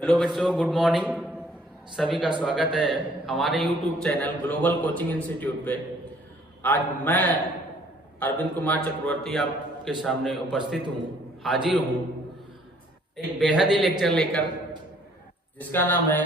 Hello बच्चों, good morning. सभी का स्वागत है हमारे YouTube channel global coaching institute पे। आज मैं अरविंद कुमार चक्रवर्ती आपके सामने उपस्थित हूँ, हाजिर हूँ एक बेहद ही लेक्चर लेकर, जिसका नाम है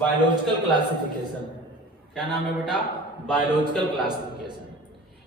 बायोलॉजिकल क्लासिफिकेशन। क्या नाम है बेटा? Biological classification.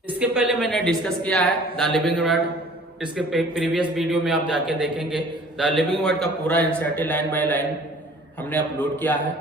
इसके पहले मैंने डिस्कस किया है द लिविंग वर्ड। इसके प्रीवियस वीडियो में आप जाके देखेंगे द लिविंग वर्ड का पूरा एनसीईआरटी लाइन बाय लाइन हमने अपलोड किया है।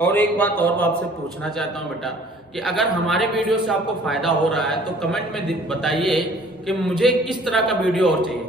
और एक बात और आपसे पूछना चाहता हूं बेटा कि अगर हमारे वीडियो से आपको फायदा हो रहा है तो कमेंट में बताइए कि मुझे किस तरह का वीडियो और चाहिए,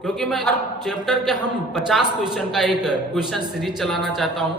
क्योंकि मैं हर चैप्टर के हम 50 क्वेश्चन का एक क्वेश्चन सीरीज चलाना चाहता हूं।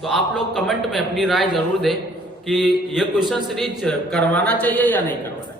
तो आप लोग कमेंट में अपनी राय जरूर दें कि ये क्वेश्चन सीरीज करवाना चाहिए या नहीं करवाना चाहिए,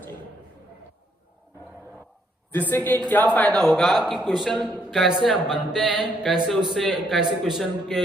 जिससे कि क्या फायदा होगा कि क्वेश्चन कैसे बनते हैं, कैसे क्वेश्चन के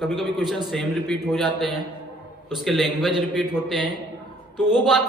कभी कभी क्वेश्चन सेम रिपीट हो जाते हैं, उसके लैंग्वेज रिपीट होते हैं। तो वो बात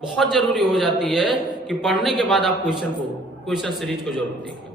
बहुत जरूरी हो जाती है कि पढ़ने के बाद आप क्वेश्चन सीरीज को जरूर देखें।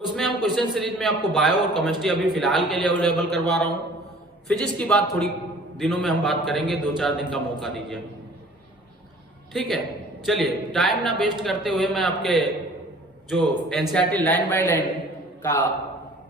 उसमें हम क्वेश्चन सीरीज में आपको बायो और केमिस्ट्री अभी फिलहाल के लिए अवेलेबल करवा रहा हूं। फिजिक्स की बात थोड़ी दिनों में हम बात करेंगे, 2-4 दिन का मौका दीजिए, ठीक है। चलिए, टाइम ना वेस्ट करते हुए मैं आपके जो एनसीईआरटी लाइन बाय लाइन का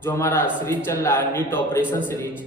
जो हमारा सीरीज चल रहा है, नीट ऑपरेशन सीरीज,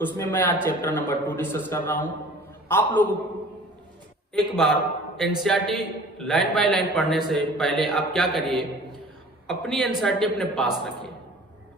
उसमें मैं आज चैप्टर नंबर 2 डिस्कस कर रहा हूं। आप लोग एक बार एनसीईआरटी लाइन बाय लाइन पढ़ने से पहले आप क्या करिए, अपनी एनसीईआरटी अपने पास रखिए।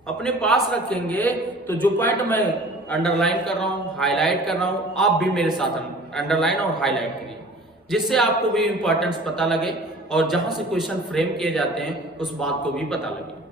अपने पास रखेंगे तो जो पॉइंट मैं अंडरलाइन कर रहा हूं, हाईलाइट कर रहा हूं, आप भी मेरे साथ अंडरलाइन और हाईलाइट करिए, जिससे आपको भी इंपॉर्टेंस पता लगे और जहां से क्वेश्चन फ्रेम किए जाते हैं उस बात को भी पता लगे।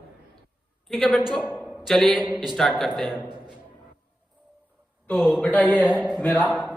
ठीक है बच्चों, चलिए स्टार्ट करते हैं। तो बेटा ये है मेरा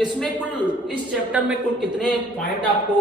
इसमें कुल इस चैप्टर में कुल कितने पॉइंट आपको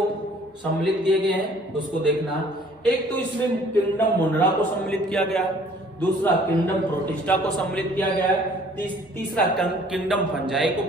सम्मिलित किए गए हैं उसको देखना। एक तो इसमें किंगडम मोनरा को सम्मिलित किया गया, दूसरा किंगडम प्रोटिस्टा को सम्मिलित किया गया है, तीसरा किंगडम फंजाई को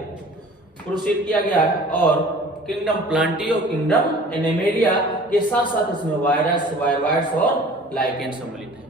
प्रोसीड किया गया है, और किंगडम प्लांटी और किंगडम एनिमेलिया के साथ साथ इसमें वायरस, वायवाइड्स और लाइकेन सम्मिलित है।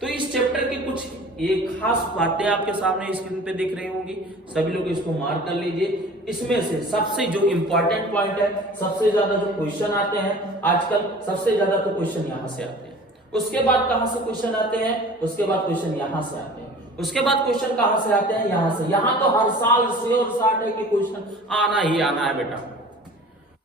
तो इस चैप्टर की कुछ ये खास बातें आपके सामने स्क्रीन पे दिख रही होंगी, सभी लोग इसको मार्क कर लीजिए। इसमें से सबसे जो इंपॉर्टेंट पॉइंट है, सबसे ज्यादा जो क्वेश्चन आते हैं आजकल, सबसे ज्यादा तो क्वेश्चन यहाँ से आते हैं, उसके बाद कहां से क्वेश्चन आते हैं, उसके बाद क्वेश्चन यहाँ से आते हैं, उसके बाद क्वेश्चन कहां से आते हैं, यहाँ से। यहाँ तो हर साल श्योर शॉर्ट है कि क्वेश्चन आना ही आना है बेटा।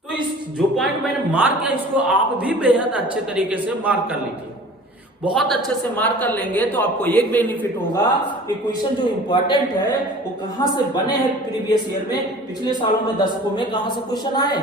तो इस जो पॉइंट मैंने मार्क किया, इसको आप भी बेहद अच्छे तरीके से मार्क कर लीजिए। बहुत अच्छे से मार्क कर लेंगे तो आपको एक बेनिफिट होगा कि क्वेश्चन जो इंपॉर्टेंट है वो कहां से बने हैं प्रीवियस ईयर में, पिछले सालों में, दशकों में कहां से क्वेश्चन आए।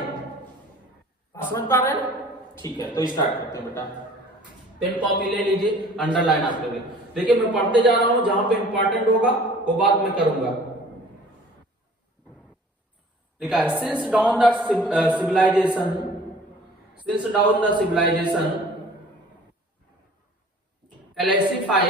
समझ पा रहे हैं? ठीक है, तो स्टार्ट करते हैं बेटा। पेन कॉपी ले लीजिए, अंडरलाइन आप ले लीजिए। देखिए मैं पढ़ते जा रहा हूं, जहां पे इंपॉर्टेंट होगा वो बात मैं करूंगा। लिखा है since dawn the civilization classify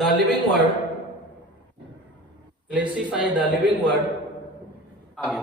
the living world आगे।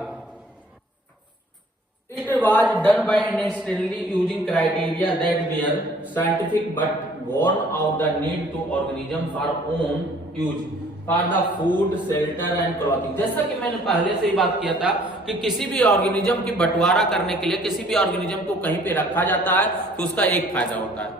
It was done by necessarily using criteria that were scientific but born of the need to organism for own use for the food, shelter and clothing। जैसा कि मैंने पहले से ही बात किया था कि किसी भी ऑर्गेनिज्म की बंटवारा करने के लिए, किसी भी ऑर्गेनिज्म को कहीं पे रखा जाता है तो उसका एक फायदा होता है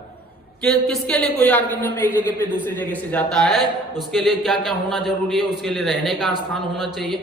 कि किसके लिए कोई ऑर्गेनिज्म एक जगह पे दूसरी जगह से जाता है, उसके लिए क्या क्या होना जरूरी है। उसके लिए रहने का स्थान होना चाहिए,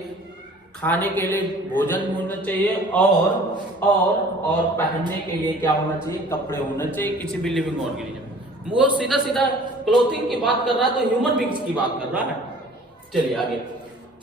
खाने के लिए भोजन होना चाहिए, और पहनने के लिए क्या होना चाहिए, कपड़े होना चाहिए। किसी भी लिविंग ऑर्गेनिज्म, वो सीधा सीधा क्लोथिंग की बात कर रहा है तो ह्यूमन बींग्स की बात कर रहा है। चलिए आगे।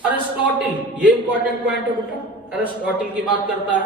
अरिस्टोटल, ये इंपॉर्टेंट पॉइंट है बेटा, अरिस्टोटल की बात करता है।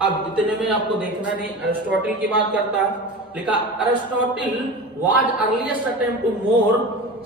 अब इतने में आपको देखना नहीं, अरिस्टोटल की बात करता है। लिखा Aristotle was earliest attempt to more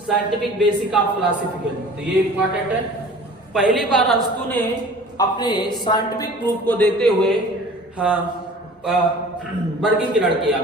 scientific basic of philosophical. तो ये इंपॉर्टेंट है। पहली बार अरिस्टो ने अपने साइंटिफिक प्रूफ को देते हुए वर्गीकरण किया।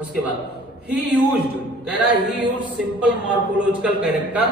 उसके बाद he used simple morphological character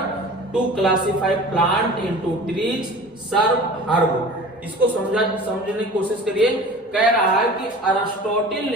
to classify plant into trees, shrub, herb। इसको समझने की कोशिश करिए। कह रहा है कि अरिस्टोटल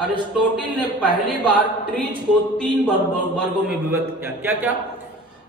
अरिस्टोटिल ने पहली बार ट्रीज को 3 वर्गों में विभक्त किया। क्या क्या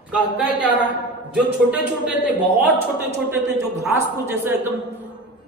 कह क्या रहा है? जो छोटे छोटे थे, बहुत छोटे छोटे थे, जो घास फूस जैसे एकदम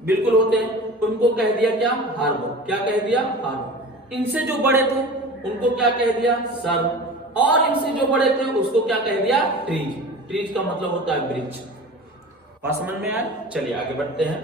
बिल्कुल होते हैं, उनको कह दिया क्या? हार्बो। क्या कह दिया? हार्बो। इनसे जो बड़े थे उनको क्या कह दिया? सर्व। और इनसे जो बड़े थे उसको क्या कह दिया? ट्रीज। ट्रीज का मतलब होता है वृक्ष। बात समझ में आया? चलिए आगे बढ़ते हैं।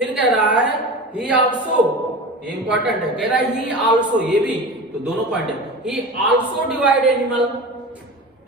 फिर कह रहा है ही आल्सो, ये इंपॉर्टेंट है, कह रहा है ही आल्सो, ये भी तो दोनों पॉइंट है। ही also divide animal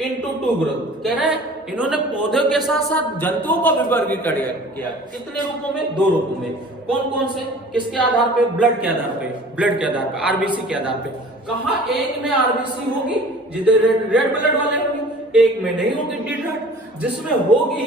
into 2 group. कह रहे हैं इन्होंने पौधों के साथ साथ जंतुओं को भी वर्गीकृत किया। कितने रूपों में? 2 रूपों में। कौन कौन से? किसके आधार पे? ब्लड के आधार पे। ब्लड के आधार पे, आरबीसी के आधार पे। कहा एक में आरबीसी होगी जिधर रेड ब्लड वाले होंगे, एक में नहीं होगी डी ब्लड। जिसमें होगी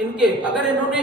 इनके, अगर इन्होंने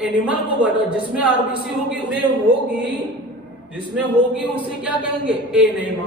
एनिमल को बढ़ा, जिसमें आरबीसी होगी वे होगी, जिसमें होगी उसे क्या कहेंगे? एनीमा।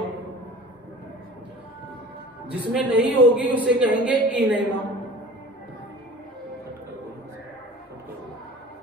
जिसमें नहीं होगी उसे कहेंगे इनेमा।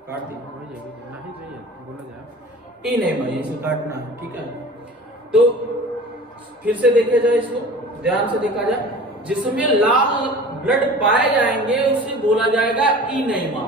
काट दी इनेमा, इसे काटना है, ठीक है। तो फिर से देखा जाए, इसको ध्यान से देखा जाए, जिसमें लाल ब्लड पाए जाएंगे उसे बोला जाएगा इनेमा,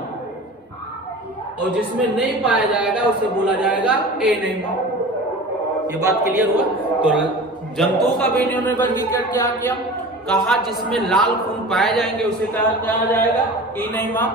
और जिसमें नहीं पाया जाएगा उसे बोला जाएगा एनेमा। ये बात क्लियर हुआ? तो जंतुओं का भी इन्होंने वर्गीकरण क्या किया? कहा जिसमें लाल खून पाए जाएंगे उसे कहा जाएगा इनेमा,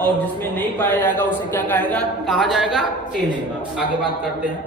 और जिसमें नहीं पाया जाएगा उसे क्या कहा जाएगा? एनेमा। आगे बात करते हैं।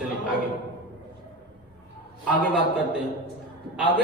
चलिए आगे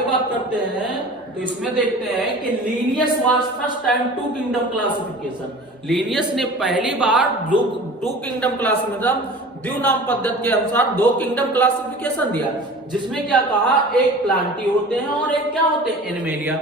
बात करते हैं। तो इसमें देखते हैं कि Linnaeus was first time 2 kingdom classification. Linnaeus ने पहली बार 2 किंगडम क्लासिफिकेशन, द्विनाम पद्धति के अनुसार 2 किंगडम क्लासिफिकेशन दिया, जिसमें क्या कहा? एक प्लांटी होते हैं और एक क्या होते हैं? एनिमेलिया।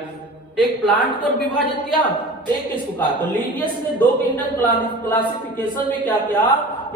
एक प्लांट को विभाजित किया, एक किसको कहा? तो लीनियस ने 2 किंगडम क्लासिफिकेशन में क्या किया?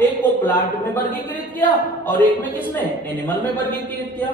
एक को प्लांट में वर्गीकृत किया और एक में किसमें? एनिमल में वर्गीकृत किया।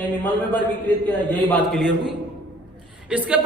एनिमल में वर्गीकृत किया। यही बात क्लियर हुई? इसके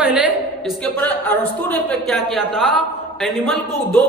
पर अरस्तु ने क्या किया था? एनिमल को 2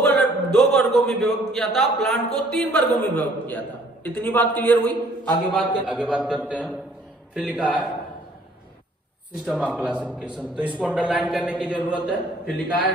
वर्गों में विभक्त किया था, प्लांट को 3 वर्गों में विभक्त किया था। इतनी बात क्लियर हुई? आगे बात करते हैं। फिर लिखा है सिस्टम ऑफ क्लासिफिकेशन, तो इसको अंडरलाइन करने की जरूरत है। फिर लिखा है,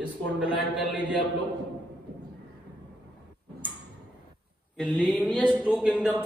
इसको अंडरलाइन कर लीजिए आप लोग। Linnaeus 2 kingdom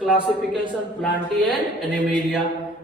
classification plantae and animalia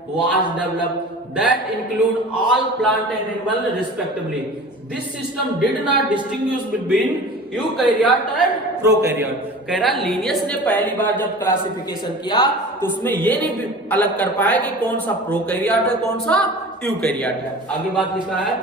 was developed that include all plant and animal respectively. This system did not distinguish between eukaryote and prokaryote. कह रहा लीनियस ने पहली बार जब क्लासिफिकेशन किया तो उसमें ये नहीं अलग कर पाया कि कौन सा प्रोकैरियोट है कौन सा यूकैरियोट है। आगे बात लिखा है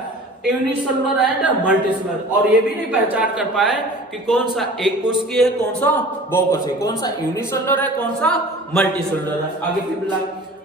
यूनिसेलुलर एंड मल्टीसेलुलर, और ये भी नहीं पहचान कर पाए कि कौन सा एक कोशिकीय है कौन सा बहुकोशिकीय, कौन सा यूनिसेलुलर है कौन सा मल्टीसेलुलर है। आगे फिर मिला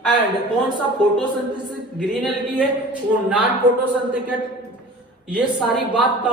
एंड कौन सा फोटोसिंथेसिस ग्रीन एल्गी है कौन नॉन फोटोसिंथेटिक है। ये सारी बात का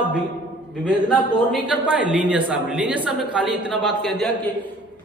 विवेचना कौन नहीं कर पाए? लीनियस साहब ने खाली इतना बात कह दिया कि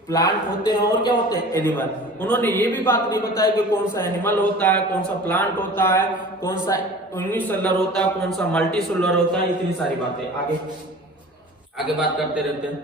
प्लांट होते हैं और क्या होते हैं? एनिमल। उन्होंने ये भी बात नहीं बताया कि कौन सा एनिमल होता है, कौन सा प्लांट होता है, कौन सा यूनिसेलुलर होता है, कौन सा मल्टीसेलुलर होता है। इतनी सारी बातें आगे बात करते रहते हैं।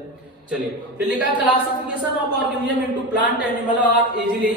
चलिए फिर लिखा classification of organism into plant animal are easily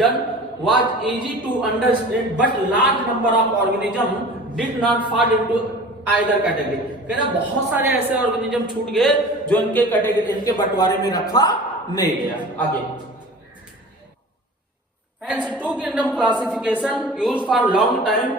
done was easy to understand but large number of organism did not fall into either category. कहना बहुत सारे ऐसे ऑर्गेनिज्म छूट गए जो इनके बंटवारे में रखा नहीं गया। आगे hence 2 kingdom classification used for long time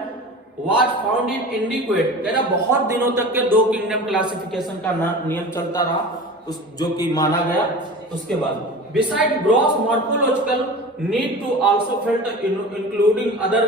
was found in inadequate। कहना बहुत दिनों तक के 2 किंगडम क्लासिफिकेशन का नियम चलता रहा उस जो कि माना गया। उसके बाद beside gross morphological need to also felt including other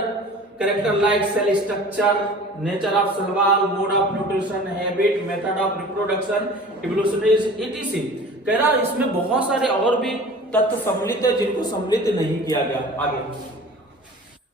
character like cell structure, nature of survival, mode of nutrition, habit, method of reproduction, evolutionary etc। कह रहा इसमें बहुत सारे और भी तत्व सम्मिलित है जिनको सम्मिलित नहीं किया गया। आगे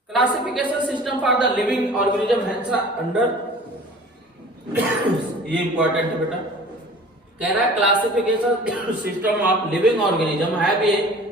classification system for the living organism hence under, ये इंपॉर्टेंट है बेटा। कह रहा है classification system of living organism have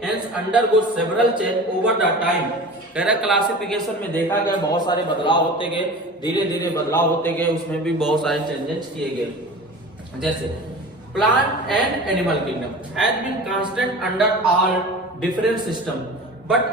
hence undergo several change over the time. कह रहा है क्लासिफिकेशन में देखा गया बहुत सारे बदलाव होते गए, धीरे धीरे बदलाव होते गए, उसमें भी बहुत सारे चेंजेस किए गए। जैसे plant and animal kingdom has been constant under all different system, but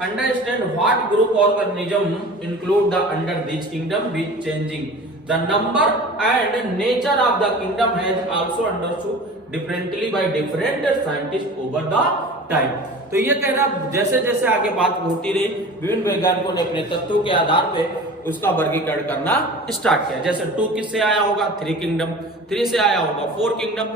understand what group organism include the under this kingdom with changing the number and nature of the kingdom has also understood differently by different scientists over the time। तो ये कह रहा जैसे जैसे आगे बात होती रही विभिन्न वैज्ञानिकों ने अपने तथ्यों के आधार पे उसका वर्गीकरण करना स्टार्ट किया। जैसे 2 किससे आया होगा, 3 किंगडम, 3 से आया होगा 4 किंगडम,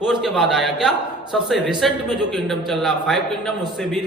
4 के बाद आया क्या, सबसे रिसेंट में जो किंगडम चल रहा है 5 किंगडम, उससे भी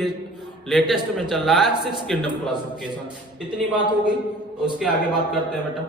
लेटेस्ट में चल रहा है 6 किंगडम क्लासिफिकेशन। इतनी बात हो गई। तो उसके आगे बात करते हैं बेटा,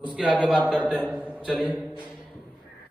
उसके आगे बात करते हैं। चलिए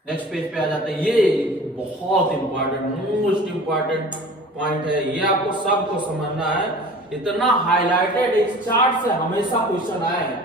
नेक्स्ट पेज पे आ जाते हैं। ये बहुत इंपॉर्टेंट, मोस्ट इंपॉर्टेंट पॉइंट है, ये आपको सबको समझना है। इतना हाईलाइटेड, इस चार्ट से हमेशा क्वेश्चन आए हैं,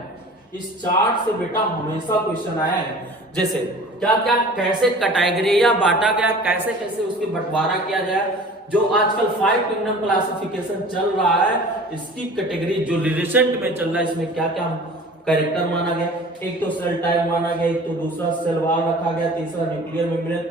इस चार्ट से बेटा हमेशा क्वेश्चन आए हैं। जैसे क्या क्या कैसे कैटेगरी या बांटा गया, कैसे कैसे उसके बंटवारा किया जाए। जो आजकल 5 किंगडम क्लासिफिकेशन चल रहा है, इसकी कैटेगरी जो रिसेंट में चल रहा है, इसमें क्या क्या कैरेक्टर माना गया। एक तो सेल टाइप माना गया, एक तो दूसरा सेल वॉल रखा गया, तीसरा न्यूक्लियर मेम्ब्रेन,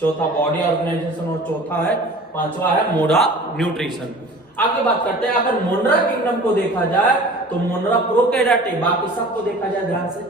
चौथा बॉडी ऑर्गेनाइजेशन और चौथा है, पांचवा है मोड ऑफ न्यूट्रिशन। आगे बात करते हैं, अगर मोनरा किंगडम को देखा जाए तो मोनरा प्रोकैरियोटिक, बाकी सबको देखा जाए ध्यान से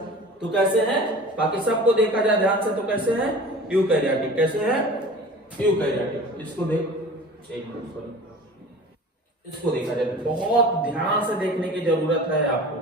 तो कैसे है, बाकी सबको देखा जाए ध्यान से तो कैसे है, यूकैरियोटिक। कैसे है, यूकैरियोटिक। इसको देख, इसको देखा जाए, बहुत ध्यान से देखने की जरूरत है आपको।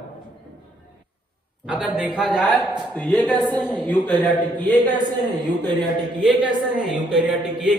अगर देखा जाए तो ये कैसे हैं, यूकैरियोटिक, ये कैसे हैं, यूकैरियोटिक, ये कैसे हैं, यूकैरियोटिक, ये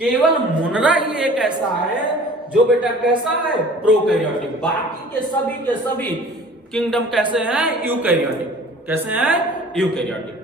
केवल मोनरा ही एक ऐसा है जो बेटा कैसा है, प्रोकैरियोटिक। बाकी के सभी किंगडम कैसे हैं, यूकैरियोटिक। कैसे हैं, यूकैरियोटिक।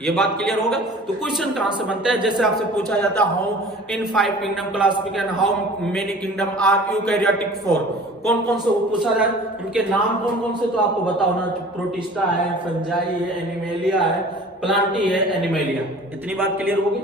ये बात क्लियर होगा। तो क्वेश्चन कहां से बनता है, जैसे आपसे पूछा जाता है how in 5 kingdom classification how many kingdom are eukaryotic four, कौन कौन से पूछा जाए, उनके नाम कौन कौन से, तो आपको बताओ ना, प्रोटिस्टा है, फंजाई है, एनिमेलिया है, प्लांटी है, एनिमेलिया। इतनी बात क्लियर होगी।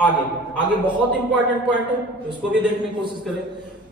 आगे बहुत इंपॉर्टेंट पॉइंट है, उसको भी देखने की कोशिश करें।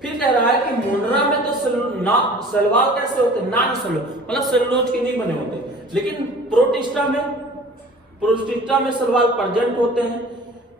फिर कह रहा है कि मोनरा में तो सलवार कैसे होते हैं, नॉन सेलुलोज, मतलब सेलुलोज के नहीं बने होते, लेकिन प्रोटिस्टा में सलवार प्रेजेंट होते हैं।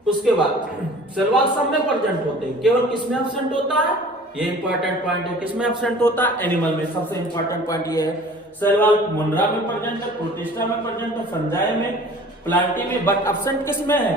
उसके बाद सलवार सब में प्रेजेंट होते हैं, केवल किसमें एब्सेंट होता है, ये इंपॉर्टेंट पॉइंट है, किसमें एब्सेंट होता है, एनिमल में। सबसे इंपॉर्टेंट पॉइंट ये है, सलवार मोनरा में प्रेजेंट है, प्रोटिस्टा में प्रेजेंट है, फंजाई में, प्लांटी में, बट एब्सेंट किसमें है,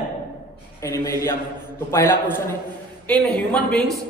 एनिमेलिया में। तो पहला क्वेश्चन है, इन ह्यूमन बींग्स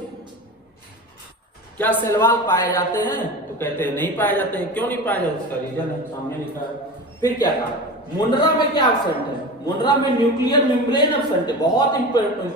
क्या सेलवाल पाए जाते हैं, तो कहते हैं नहीं पाए जाते हैं। क्यों नहीं पाए जाते, उसका रीजन है, सामने लिखा है। फिर क्या कहा, मोनरा में क्या एब्सेंट है, मोनरा में न्यूक्लियर मेम्ब्रेन एब्सेंट है, बहुत इंपॉर्टेंट।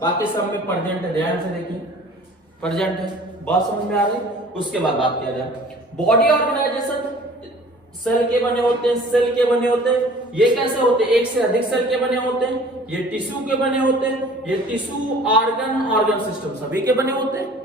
बाकी सब में प्रेजेंट है, ध्यान से देखिए, प्रेजेंट है, बात समझ में आ रही। उसके बाद बात किया जाए, बॉडी ऑर्गेनाइजेशन सेल के बने होते हैं, सेल के बने होते हैं। ये कैसे होते हैं, एक से अधिक सेल के बने होते हैं, ये टिश्यू के बने होते हैं, ये टिश्यू ऑर्गन सिस्टम सभी के बने होते हैं।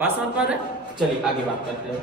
बात समझ पा रहे हैं। चलिए आगे बात करते हैं।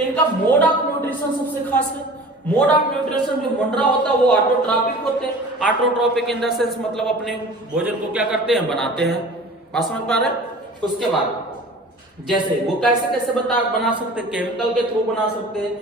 इनका मोड ऑफ न्यूट्रिशन सबसे खास है। मोड ऑफ न्यूट्रिशन जो मोनरा होता है वो ऑटोट्रॉपिक होते हैं। ऑटोट्रॉपिक इन द सेंस मतलब अपने भोजन को क्या करते हैं, बनाते हैं। बात समझ पा रहे हैं। उसके बाद जैसे वो कैसे कैसे बना सकते हैं, केमिकल के थ्रू बना सकते हैं,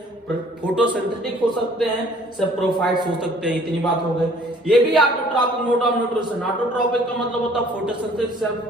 फोटोसिंथेटिक हो सकते हैं, सेप्रोफाइट्स हो सकते हैं। इतनी बात हो गई। ये भी autotrophic mode of nutrition. Autotrophic का मतलब होता है photosynthesis, self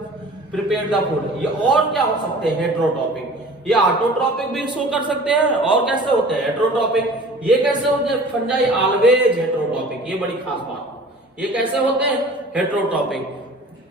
prepared the food. ये और क्या हो सकते हैं, हेटेरोट्रॉपिक। ये ऑटोट्रॉपिक भी शो कर सकते हैं, और कैसे होते हैं, हेटेरोट्रॉपिक। ये कैसे होते हैं, फंजाई ऑलवेज हेटेरोट्रॉपिक। ये बड़ी खास बात, ये कैसे होते हैं, हेटेरोट्रॉपिक।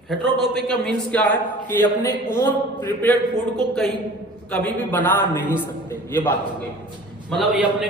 हेटेरोट्रॉपिक का मीन्स क्या है कि अपने ओन प्रिपेयर्ड फूड को कभी भी बना नहीं सकते। ये बात हो गई, मतलब ये अपने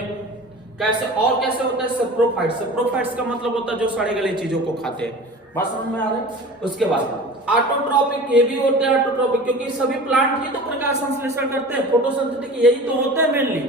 कैसे और कैसे होता है, सेप्रोफाइट्स। सेप्रोफाइट्स का मतलब होता है जो सड़े गले चीजों को खाते हैं। बात समझ में आ रहा है। उसके बाद ऑटोट्रॉपिक, ये भी होते हैं ऑटोट्रॉपिक, क्योंकि सभी प्लांट ही तो प्रकाश संश्लेषण करते हैं, फोटोसिंथेटिक यही तो होते हैं मेनली।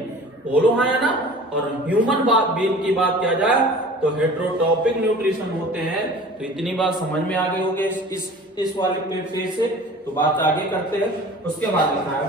बोलो हाँ या ना। और ह्यूमन बीइंग की बात किया जाए तो हेटेरोट्रॉपिक न्यूट्रिशन होते हैं। तो इतनी बात समझ में आ गई होगी इस वाले पेज से। तो बात आगे करते हैं। उसके बाद लिखा है,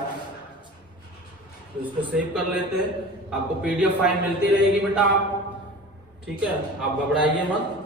तो इसको सेव कर लेते हैं। आपको पीडीएफ फाइल मिलती रहेगी बेटा, ठीक है, आप घबराइए मत।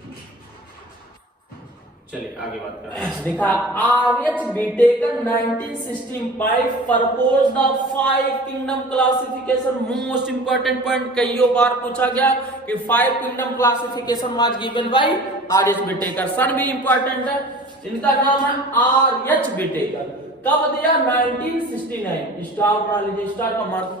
चलिए आगे बात करते हैं। देखा R H Whittaker 1965 propose the 5 kingdom classification. Most important point कई बार पूछा गया कि 5 kingdom classification was given by R H Whittaker. सन भी इंपॉर्टेंट है, इनका नाम है आरएच बीटेकर। कब दिया? 1969। स्टार बना लीजिए, स्टार का मतलब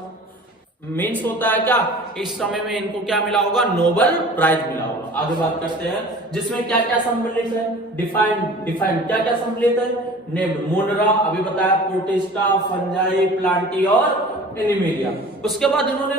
मीन्स होता है क्या, इस समय में इनको क्या मिला होगा? नोबेल प्राइज मिला होगा। आगे बात करते हैं, जिसमें क्या क्या सम्मिलित है? डिफाइन क्या क्या सम्मिलित है? नेम, मोनरा अभी बताया, प्रोटिस्टा, फंजाई, प्लांटी और एनिमेलिया। उसके बाद इन्होंने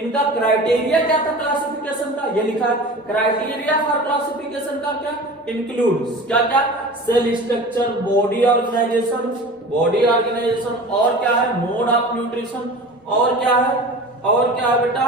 इनका क्राइटेरिया क्या था क्लासिफिकेशन का, ये लिखा है क्राइटेरिया फॉर क्लासिफिकेशन का क्या इंक्लूड क्या क्या? सेल स्ट्रक्चर, बॉडी ऑर्गेनाइजेशन और क्या है? मोड ऑफ न्यूट्रिशन और क्या है? और क्या है बेटा?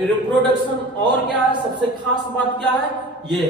रिप्रोडक्शन और क्या है? सबसे खास बात क्या है? ये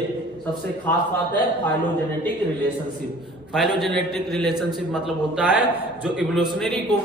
सबसे खास बात है फाइलोजेनेटिक रिलेशनशिप। फाइलोजेनेटिक रिलेशनशिप मतलब होता है जो इवोल्यूशनरी को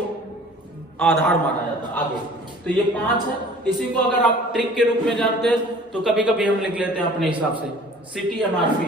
आधार माना जाता है। आगे तो ये 5 है। इसी को अगर आप ट्रिक के रूप में जानते हैं तो कभी कभी हम लिख लेते हैं अपने हिसाब से CTMRP।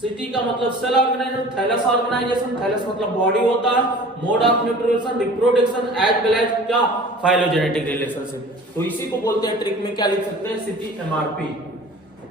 सिटी का मतलब cell organisation, thallus organisation, thallus मतलब बॉडी होता है, mode of nutrition, reproduction as well as क्या? Phylogenetic relationship. तो इसी को बोलते हैं, ट्रिक में क्या लिख सकते हैं? CTMRP।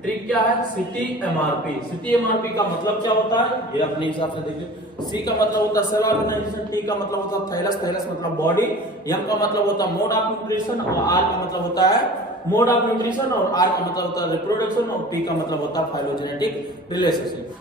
ट्रिक क्या है? CTMRP। CTMRP का मतलब क्या होता है ये अपने हिसाब से देखिए। C का मतलब होता है सेल ऑर्गेनाइजेशन, T का मतलब होता है थैलस, थैलस मतलब बॉडी, M का मतलब होता है मोड ऑफ न्यूट्रिशन और R का मतलब होता है मोड ऑफ न्यूट्रिशन और R का मतलब होता है रिप्रोडक्शन और P का मतलब होता है फाइलोजेनेटिक रिलेशनशिप।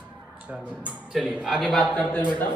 चलिए आगे बात करते हैं बेटा।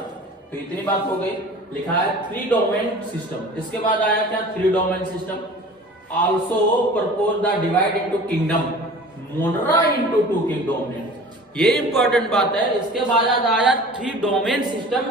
तो इतनी बात हो गई। लिखा है 3 डोमेन सिस्टम। इसके बाद आया क्या? 3 domain system. Also propose the divide into kingdom, मोनरा into 2 kingdom. ये इंपॉर्टेंट बात है। इसके बाद आया 3 डोमेन सिस्टम,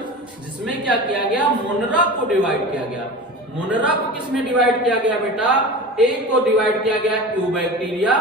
जिसमें क्या किया गया? मोनरा को डिवाइड किया गया। मोनरा को किसमें डिवाइड किया गया बेटा? एक को डिवाइड किया गया यूबैक्टीरिया,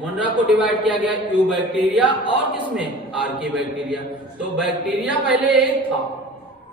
मोनरा को डिवाइड किया गया यूबैक्टीरिया और किसमें? आर्कीबैक्टीरिया। तो बैक्टीरिया पहले एक था,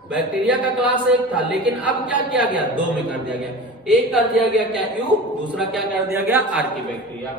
बैक्टीरिया का क्लास एक था, लेकिन अब क्या किया गया? 2 में कर दिया गया। एक कर दिया गया क्या? यू, दूसरा क्या कर दिया गया? Archaebacteria.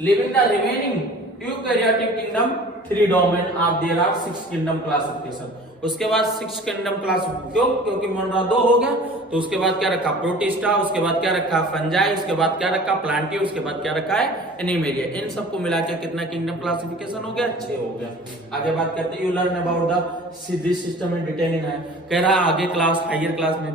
Living the remaining eukaryotic kingdom 3 domain of there are 6 kingdom classification. उसके बाद 6 किंगडम क्लास, क्योंकि मोनरा 2 हो गया तो उसके बाद क्या रखा? प्रोटिस्टा, उसके बाद क्या रखा? फंजाई, उसके बाद क्या रखा? प्लांटी, उसके बाद क्या रखा है? एनिमेलिया। इन सबको मिला के कितना किंगडम क्लासिफिकेशन हो गया? 6 हो गया। आगे बात करते हैं, you learn about the system in detail in है। कह रहा है आगे क्लास, हायर क्लास में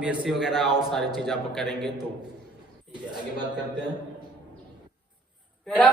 BSc वगैरह और सारी चीज आप करेंगे तो ठीक है। आगे बात करते हैं, कह रहा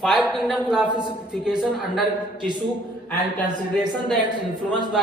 5 kingdom classification under tissue and consideration that influenced by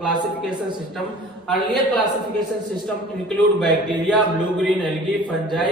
classification system. Earlier classification system include bacteria, blue-green algae, fungi,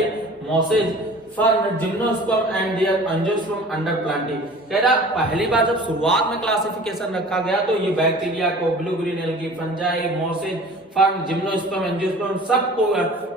mosses, fern, gymnosperm and their angiosperm under plantae. कह रहा पहली बार जब शुरुआत में क्लासिफिकेशन रखा गया तो ये बैक्टीरिया को, blue green algae, fungi, mosses, fern, gymnosperm, angiosperm सबको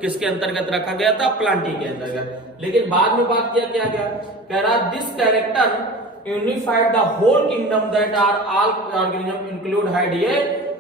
किसके अंतर्गत रखा गया था? प्लांटी के अंतर्गत। लेकिन बाद में बात किया क्या गया? कह रहा this character unified the whole kingdom that are all organism include had a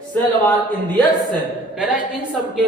cell wall in their cell। कह रहा है इन सब के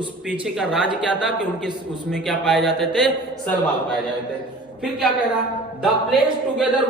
उस पीछे का राज क्या था कि उनके उसमें क्या पाए जाते थे? सेल वॉल पाए जाते थे। फिर क्या कह रहा है? The placed together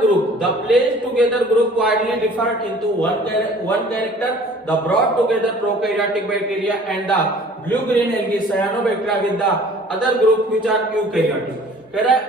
group widely differed into one character, the brought together prokaryotic bacteria and the blue green algae cyanobacteria with the other group which are eukaryotic। कह रहा है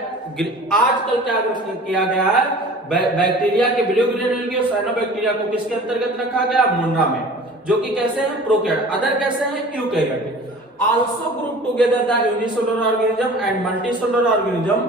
आजकल क्या किया गया है? बैक्टीरिया के, ब्लू ग्रीन एल्गी और साइनोबैक्टीरिया को किसके अंतर्गत रखा गया? मोनरा में, जो कि कैसे हैं? प्रोकैरियोट। अदर कैसे हैं? Eukaryotic. Also group together the unicellular organism and multicellular organism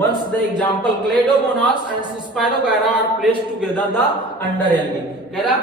once the example Chlamydomonas and Spirogyra are placed together the under algae. कह रहा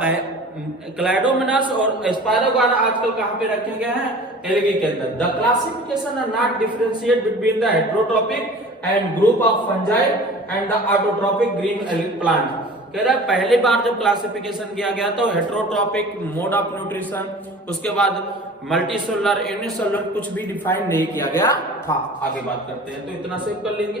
क्लाइडोमोनास और स्पायरोगायरा आजकल कहां पे रखे गए हैं? एल्गी के अंदर। The classification are not differentiate between the heterotrophic and group of fungi and the autotrophic green plant. कह रहा है पहली बार जब क्लासिफिकेशन किया गया तो हेटेरोट्रॉपिक, मोड ऑफ न्यूट्रिशन, उसके बाद मल्टीसेलुलर, यूनिसेलुलर कुछ भी डिफाइन नहीं किया गया था। आगे बात करते हैं, तो इतना सेव कर लेंगे।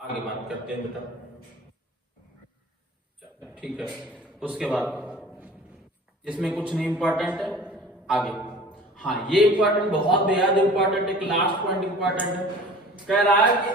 आगे बात करते हैं बेटा, ठीक है। उसके बाद इसमें कुछ नहीं इंपॉर्टेंट है। आगे हाँ ये इंपॉर्टेंट, बहुत बेहद इंपॉर्टेंट है, लास्ट पॉइंट इंपॉर्टेंट है। कह रहा है कि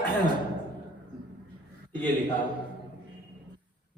ये लिखा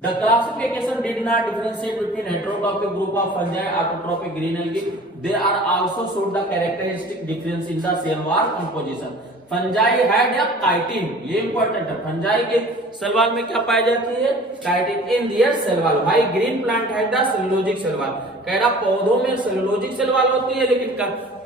The classification did not differentiate between heterotrophic group of fungi, autotrophic green algae. They are also showed the characteristic difference in the cell wall composition. Fungi had a chitin. ये important है. Fungi के cell wall में क्या पाई जाती है? Chitin in their cell wall. Why green plant had the cellulosic cell wall? कह रहा पौधों में cellulosic cell wall होती है, लेकिन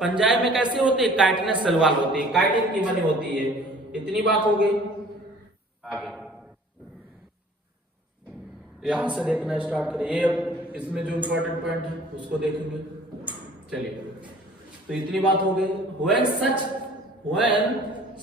fungi में कैसे होती है? Chitinous cell wall होती है. Chitin की बनी होती है. इतनी बात हो गई. आगे यहां से देखना स्टार्ट करिए. इसमें जो इंपॉर्टेंट पॉइंट है उसको देखेंगे. चलिए, तो इतनी बात हो गई. when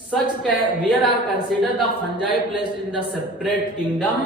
such where are considered the fungi placed in the separate kingdom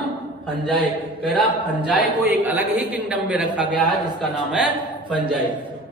fungi. कह रहा fungi को एक अलग ही किंगडम में रखा गया है जिसका नाम है fungi.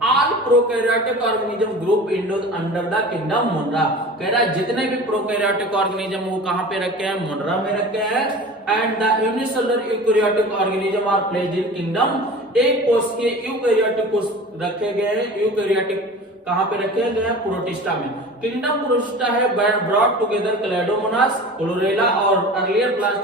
All prokaryotic organism group under the kingdom Monera. कह रहा जितने भी प्रोकैरियोटिक ऑर्गेनिज्म वो कहां पे रखे हैं? मोनरा में रखे हैं. And the unicellular eukaryotic organism are placed in kingdom. एक कोष के यूकैरियोटिक कोष रखे गए हैं. यूकैरियोटिक कहां पे रखे गए हैं? प्रोटिस्टा में. किंगडम प्रोटिस्टा है ब्रॉट टुगेदर क्लेडोमोनास, क्लोरेला और earlier plant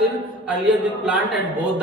earlier with plant and both the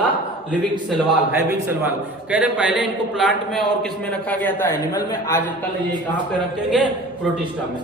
living cell wall having cell wall. कह रहे पहले इनको प्लांट में और किस में रखा गया था? एनिमल में. आजकल ये कहां पे रखेंगे? प्रोटिस्टा में.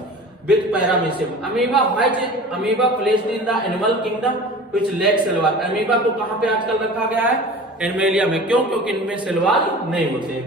With paramecium. Amoeba which amoeba placed in the animal kingdom which lack cell wall. Amoeba को कहां पे आजकल रखा गया है? एनिमेलिया में. क्यों? क्योंकि इनमें सेल वॉल नहीं होते.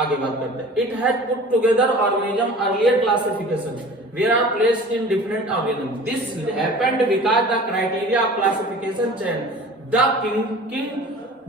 आगे बात करते हैं. It has put together organism earlier classification where are placed in different organism. This happened because the criteria of classification change.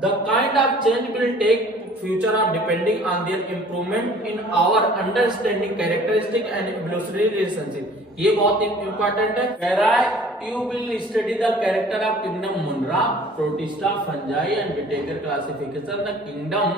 The kind of change will take future of depending on their improvement in our understanding characteristic and evolutionary relationship. ये बहुत important है. कह रहा है you will study the character of kingdom Monera, Protista, fungi and Whittaker classification. The kingdom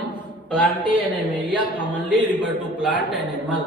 Plantae and Animalia commonly refer to plant and animal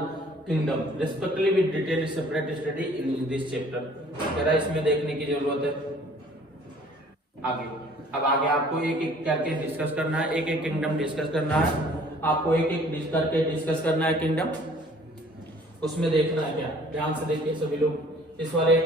kingdom respectively with detailed separate study in this chapter. कह रहा है इसमें देखने की जरूरत है. आगे अब आगे आपको एक एक करके डिस्कस करना है. एक एक किंगडम डिस्कस करना है. आपको एक एक करके डिस्कस करना है किंगडम. उसमें देखना है क्या? ध्यान से देखिए सभी लोग. इस वाले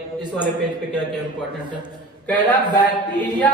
पेज पे क्या क्या इंपॉर्टेंट है. कह रहा bacteria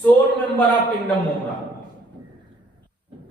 sole member of kingdom मोनरा.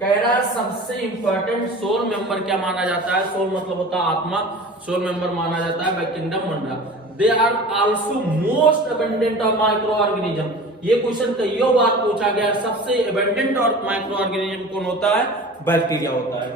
कह रहा सबसे इंपॉर्टेंट सोल मेंबर क्या माना जाता है? सोल मतलब होता है आत्मा. सोल मेंबर माना जाता है kingdom Monera. They are also most abundant of microorganism. ये क्वेश्चन कईयों बार पूछा गया. सबसे अबंडेंट और माइक्रो ऑर्गेनिज्म कौन होता है? बैक्टीरिया होता है.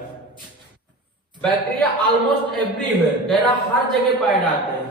Bacteria almost everywhere. कह रहा हर जगह पाए जाते हैं.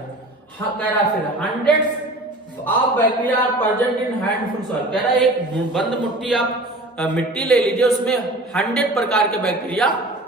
कह रहा फिर hundreds of bacteria are present in handful soil. कह रहा एक बंद मुट्ठी आप मिट्टी ले लीजिए, उसमें 100 प्रकार के बैक्टीरिया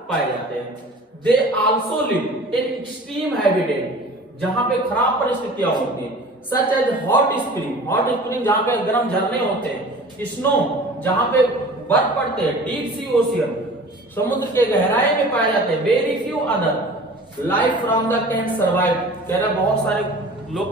पाए जाते हैं. They also live in extreme habitat. जहां पे खराब परिस्थितियां होती हैं. सच एज हॉट स्प्रिंग जहां पे गर्म झरने होते हैं. स्नो जहां पे बर्फ पड़ते हैं. डीप सी ओशियन समुद्र के गहराई में पाए जाते हैं. Very few other life from the can survive. कह रहा बहुत सारे लोग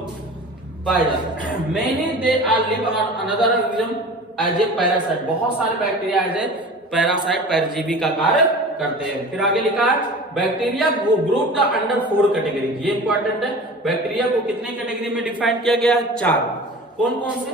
पाए जाते हैं. Many they are live on another organism as a parasite. बहुत सारे बैक्टीरिया एज ए पैरासाइट परजीवी का कार्य करते हैं. फिर आगे लिखा है bacteria group the under 4 category. ये इंपॉर्टेंट है. बैक्टीरिया को कितने कैटेगरी में डिफाइन किया गया है? 4. कौन कौन से?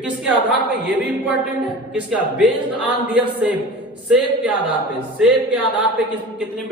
किसके आधार पे? ये भी इंपॉर्टेंट है. किसका? Based on their shape. Shape के आधार पे. शेप के आधार पे कितने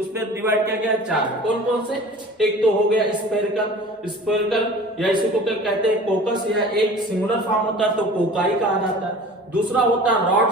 उसमें डिवाइड किया गया है? 4. कौन कौन से? एक तो हो गया स्फेरिकल या इसी को कहते हैं कोकस, या एक सिंगुलर फॉर्म होता है तो कोकाई कहा जाता है. दूसरा होता है रॉड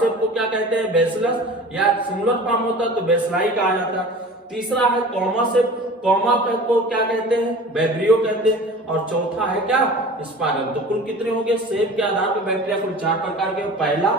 शेप को क्या कहते हैं? बेसिलस, या सिंगुलर फॉर्म होता है तो बेसलाई कहा जाता है. तीसरा है कॉमा शेप. कॉमा को क्या कहते हैं? बैब्रियो कहते हैं. और चौथा है क्या? स्पाइरल. तो कुल कितने हो गए? शेप के आधार पर बैक्टीरिया कुल 4 प्रकार के. पहला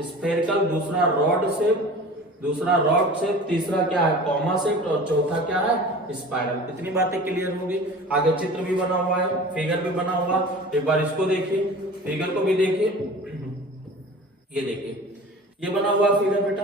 स्फेरिकल, दूसरा रॉड शेप, तीसरा क्या है? कॉमा शेप, और चौथा क्या है? स्पाइरल. इतनी बातें क्लियर होगी. आगे चित्र भी बना हुआ है, फिगर भी बना हुआ. एक बार इसको देखिए, फिगर को भी देखिए. ये देखिए, ये बना हुआ फिगर बेटा.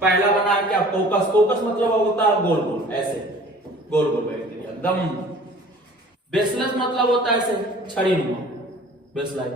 पहला बना है क्या? कोकस मतलब होता है गोल गोल, ऐसे गोल गोल बैक्टीरिया एकदम. बेसिलस मतलब होता है ऐसे छड़ी नुमा, बेसलाई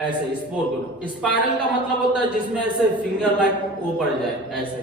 ऐसे. स्पोर को. स्पाइरल का मतलब होता है जिसमें ऐसे फिंगर लाइक वो पड़ जाए ऐसे.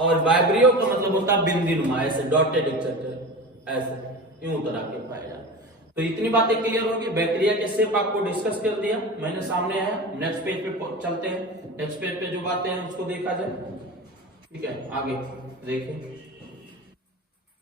और वाइब्रियो का मतलब होता है बिंदी नुमा, ऐसे डॉटेड एक्सेट्रा, ऐसे यूं तरह के पाए जाते. तो इतनी बातें क्लियर होगी। बैक्टीरिया के शेप आपको डिस्कस कर दिया मैंने, सामने है। नेक्स्ट पेज पे चलते हैं, नेक्स्ट पेज पे जो बातें हैं उसको देखा जाए, ठीक है। आगे देखिए,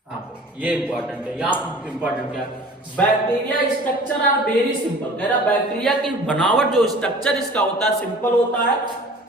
हाँ ये इंपॉर्टेंट है, यहाँ इंपॉर्टेंट क्या है, bacteria structure are very simple. कह रहा बैक्टीरिया की बनावट जो स्ट्रक्चर इसका होता है सिंपल होता है,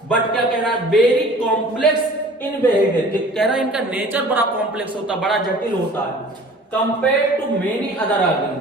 बट क्या कह रहा है, वेरी कॉम्प्लेक्स इन बिहेवियर। कह रहा है इनका नेचर बड़ा कॉम्प्लेक्स होता है, बड़ा जटिल होता है compare to many other organism.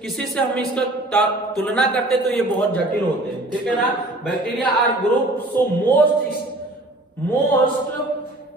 किसी से हम इसका तुलना करते तो ये बहुत जटिल होते हैं, ठीक है ना। Bacteria are group so most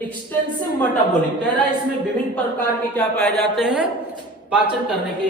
extensive metabolic. कह रहा है इसमें विभिन्न प्रकार के क्या पाए जाते हैं, पाचन करने के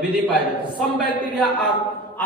विधि पाए जाते हैं। Some bacteria are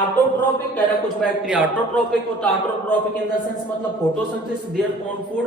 autotrophic. कह रहा है कुछ बैक्टीरिया ऑटोट्रोपिक होता है। ऑटोट्रोपिक इन द सेंस मतलब photosynthesis their own food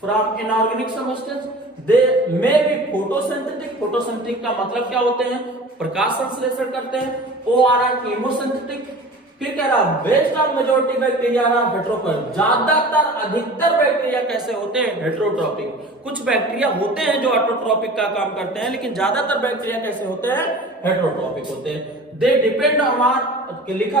from inorganic substance. They may be photosynthetic. Photosynthetic का मतलब क्या होते हैं, प्रकाश संश्लेषण करते हैं। ORR chemosynthetic. फिर कह रहा best of majority bacteria heterotrophic. ज्यादातर अधिकतर बैक्टीरिया कैसे होते हैं, हेट्रोट्रोपिक। कुछ बैक्टीरिया होते हैं जो ऑटोट्रोपिक का काम करते हैं, लेकिन ज्यादातर बैक्टीरिया कैसे होते हैं, हेट्रोट्रोपिक होते हैं। दे डिपेंड ऑन, लिखा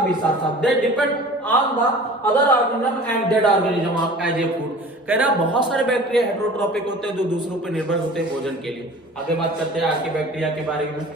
भी साथ साथ, they depend on the other organism and dead organism as a food. कह रहा बहुत सारे बैक्टीरिया हेट्रोट्रोपिक होते हैं जो दूसरों पर निर्भर होते हैं भोजन के लिए। आगे बात करते हैं आर्की बैक्टीरिया के बारे में।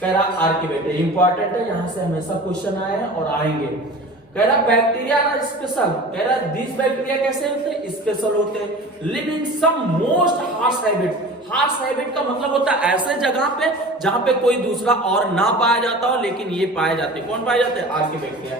कह रहा आर्की बैक्टीरिया इंपॉर्टेंट है, यहां से हमेशा क्वेश्चन आए हैं और आएंगे। कह रहा बैक्टीरिया स्पेशल। कह रहा दिस बैक्टीरिया कैसे होते हैं, स्पेशल होते हैं। Live in some most harsh habit. Harsh habit का मतलब होता है ऐसे जगह पे जहां पे कोई दूसरा और ना पाया जाता हो, लेकिन ये पाए जाते हैं। कौन पाए जाते हैं, archaebacteria.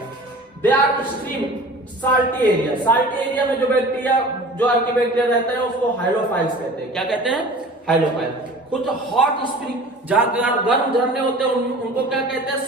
They are extreme salty area. Salty area में जो बैक्टीरिया, जो आर्की बैक्टीरिया रहता है उसको हाइलोफाइल्स कहते हैं। क्या कहते हैं, हाइलोफाइल। कुछ हॉट स्प्रिंग, जहां गर्म झरने होते हैं उनको क्या कहते हैं,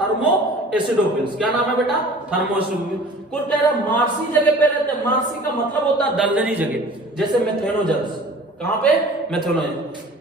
थर्मो एसिडोफिल्स। क्या नाम है बेटा, थर्मो एसिडोफिल्स। कुछ कह रहा मार्सी जगह पे रहते हैं। मार्सी का मतलब होता है दलदली जगह, जैसे मेथेनोजन्स। कहां पे, मेथेनोजन।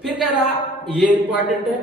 फिर कह रहा ये इंपॉर्टेंट है,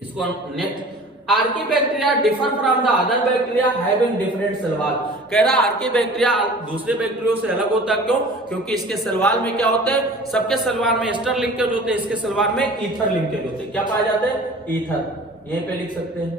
इसको next. Archaebacteria differ from the other bacteria having different cell wall. कह रहा आर्की बैक्टीरिया दूसरे बैक्टीरिया से अलग होता है। क्यों, क्योंकि इसके सेल वॉल में क्या होते हैं, सबके सेल वॉल में एस्टर लिंकेज होते हैं, इसके सेल वॉल में ईथर लिंकेज होते हैं। क्या पाए जाते हैं, ईथर। यहीं पे लिख सकते हैं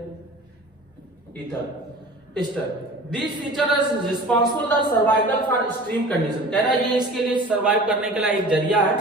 ether, ester. This feature is responsible the survival for extreme condition. कह रहा है ये इसके लिए सर्वाइव करने के लिए एक जरिया है।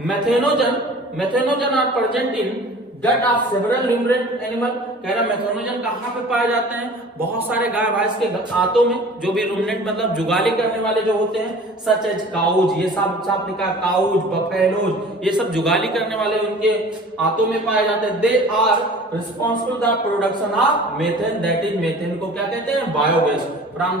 Methanogen are present in gut of several ruminant animal. कह रहा मेथेनोजन कहां पे पाए जाते हैं, बहुत सारे गाय भैंस के आंतों में, जो भी रूमिनेंट मतलब जुगाली करने वाले जो होते हैं, सच एज काउज, ये सब साफ लिखा है, काउज, बफेलोज, ये सब जुगाली करने वाले उनके आंतों में पाए जाते हैं। They are responsible the production of methane, that is methane को क्या कहते हैं, biogas, from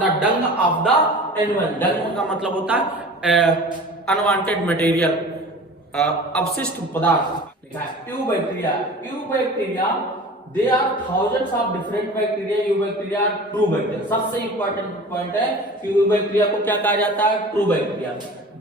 the dung of the animal. Dung का मतलब होता है अनवांटेड मटेरियल, अवशिष्ट पदार्थ। Eubacteria, they are thousands of different bacteria. Eubacteria true bacteria. सबसे इंपॉर्टेंट पॉइंट है कि यूबैक्टीरिया को क्या कहा जाता है, true bacteria.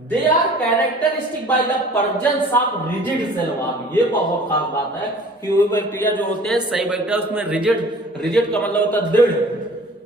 They are characteristic by the presence of rigid cell wall. ये बहुत खास बात है कि यूबैक्टीरिया जो होते हैं सही बैक्टीरिया, उसमें रिजिड का मतलब होता है दृढ़।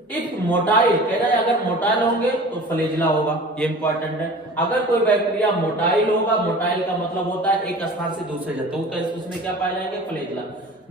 इफ मोटाइल, कह रहा है अगर मोटाइल होंगे तो फ्लैजेला होगा, ये इंपॉर्टेंट है। अगर कोई बैक्टीरिया मोटाइल होगा, मोटाइल का मतलब होता है एक स्थान से दूसरे जगह, तो उसमें क्या पाए जाएंगे, flagella.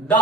The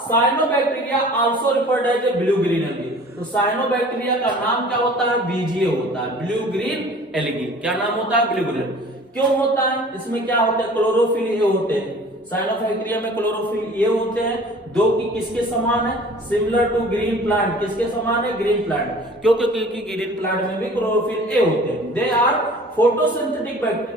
cyanobacteria also referred as a blue green algae. तो साइनोबैक्टीरिया का नाम क्या होता है, बीजीए होता है, ब्लू ग्रीन एल्गी। क्या नाम होता है, ब्लू ग्रीन। क्यों होता है, इसमें क्या होता है, क्लोरोफिल ए होते हैं। साइनोबैक्टीरिया में क्लोरोफिल ये होते हैं, दो की किसके समान है, सिमिलर टू ग्रीन प्लांट। किसके समान है, ग्रीन प्लांट। क्योंकि ग्रीन प्लांट में भी क्लोरोफिल ए होते हैं। They are photosynthetic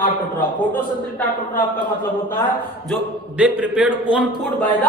autotroph. Photosynthetic autotroph का मतलब होता है जो they prepared own food by the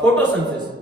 photosynthesis.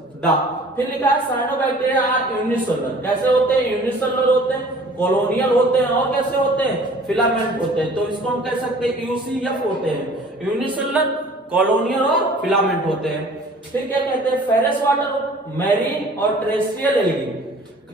फिर लिखा है साइनोबैक्टीरिया आर यूनिसेलुलर। कैसे होते हैं, यूनिसेलुलर होते हैं, कॉलोनियल होते हैं, और कैसे होते हैं, फिलामेंट होते हैं। तो इसको हम कह सकते हैं यूसीएफ होते हैं, यूनिसेलुलर, कॉलोनियल और फिलामेंट होते हैं। फिर क्या कहते हैं, फेरस वाटर, मैरीन और टेरेस्ट्रियल एल्गी।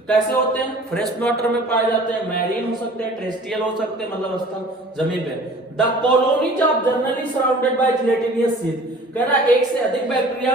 कैसे होते हैं, फ्रेश वाटर में पाए जाते हैं, मैरीन हो सकते हैं, टेरेस्ट्रियल हो सकते हैं, मतलब स्थल जमीन पे। The colonies are generally surrounded by gelatinous sheath. कह रहा एक से अधिक बैक्टीरिया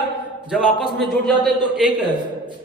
जब आपस में जुड़ जाते हैं तो एक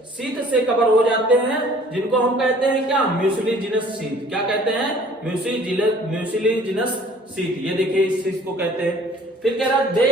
शीथ से कवर हो जाते हैं, जिनको हम कहते हैं क्या, म्यूसिलीजिनस शीथ। क्या कहते हैं, म्यूसिलीजिनस शीथ। ये देखिए इस शीथ को कहते हैं। फिर कह रहा they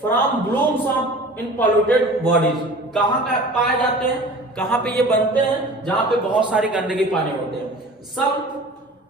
from blooms of in polluted bodies. कहाँ पाए जाते हैं, कहाँ पे ये बनते हैं, जहां पे बहुत सारी गंदगी पानी होते हैं। सब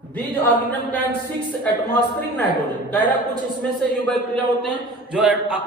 these organisms can fix atmospheric nitrogen, कह रहा कुछ इसमें से ये बैक्टीरिया होते हैं जो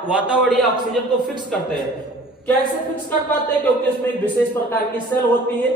वातावरणीय ऑक्सीजन को फिक्स करते हैं। कैसे फिक्स कर पाते हैं, क्योंकि इसमें एक विशेष प्रकार की सेल होती है,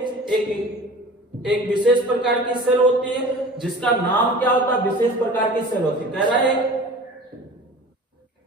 एक विशेष प्रकार की सेल होती है जिसका नाम क्या होता है, विशेष प्रकार की सेल होती है। कह रहा है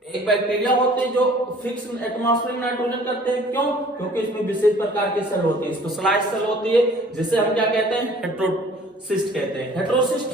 एक बैक्टीरिया होते हैं जो फिक्स एटमॉस्फेरिक नाइट्रोजन करते हैं। क्यों, क्योंकि इसमें विशेष प्रकार की सेल होती है, स्पेशलाइज्ड सेल होती है, जिसे हम क्या कहते हैं, हेट्रोसिस्ट कहते हैं। हेट्रोसिस्ट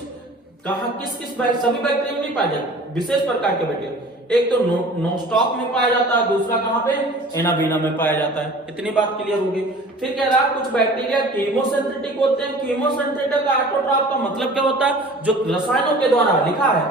कहां किस सभी बैक्टीरिया में नहीं पाया जाता, विशेष प्रकार के बैक्टीरिया। एक तो नोस्टॉक में पाया जाता है, दूसरा कहां पे, एनाबीना में पाया जाता है। इतनी बात क्लियर होगी। फिर कह रहा कुछ बैक्टीरिया कीमोसिंथेटिक होते हैं। कीमोसिंथेटिक ऑटोट्रॉफ का मतलब क्या होता है, जो रसायनों के द्वारा लिखा है,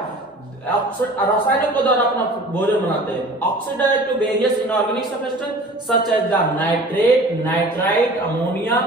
रसायनों के द्वारा अपना भोजन बनाते हैं। Oxidise to various inorganic substance such as the nitrate, nitrite, ammonia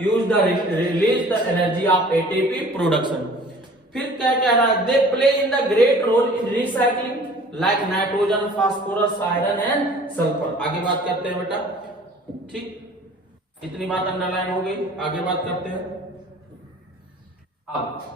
use the release the energy of ATP production. फिर क्या कह रहा है, they play in the great role in recycling like nitrogen, phosphorus, iron and sulphur. आगे बात करते हैं बेटा, ठीक, इतनी बात अंडरलाइन हो गई। आगे बात करते हैं। अब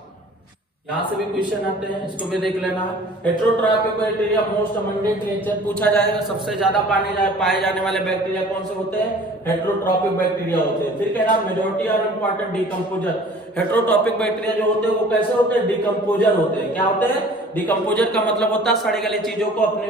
यहां से भी क्वेश्चन आते हैं, इसको भी देख लेना। Heterotrophic bacteria most abundant nature पूछा जाएगा, सबसे ज्यादा पाए जाने वाले बैक्टीरिया कौन से होते हैं, हेट्रोट्रॉपिक बैक्टीरिया होते हैं। फिर कह रहा majority are important decomposer. Heterotrophic bacteria जो होते हैं वो कैसे होते हैं, डिकम्पोजर होते हैं। क्या होते हैं, डिकम्पोजर का मतलब होता है सड़ी गली चीजों को अपने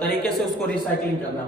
तरीके से उसको रिसाइकलिंग करना।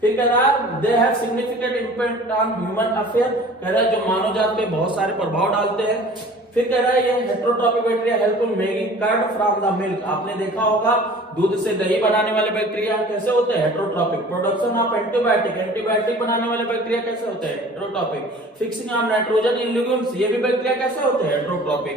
फिर कह रहा है they have significant impact on human affair, कह रहा है जो मानव जात पे बहुत सारे प्रभाव डालते हैं। फिर कह रहा है ये heterotrophic bacteria help in making curd from the milk. आपने देखा होगा दूध से दही बनाने वाले बैक्टीरिया कैसे होते हैं, heterotrophic. Production of antibiotic, antibiotic बनाने वाले बैक्टीरिया कैसे होते हैं, heterotrophic. Fixing of nitrogen in legumes, ये भी बैक्टीरिया कैसे होते हैं, हेट्रोट्रॉपिक।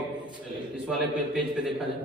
इस वाले पेज पे देखा जाए,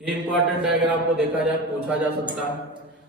ये इंपॉर्टेंट डायग्राम को देखा जाए, पूछा जा सकता है।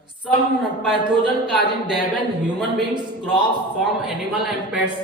Some pathogen causing death in human beings, cross from animal and pets,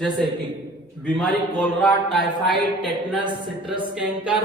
जैसे कि बीमारी cholera, typhoid, tetanus, citrus canker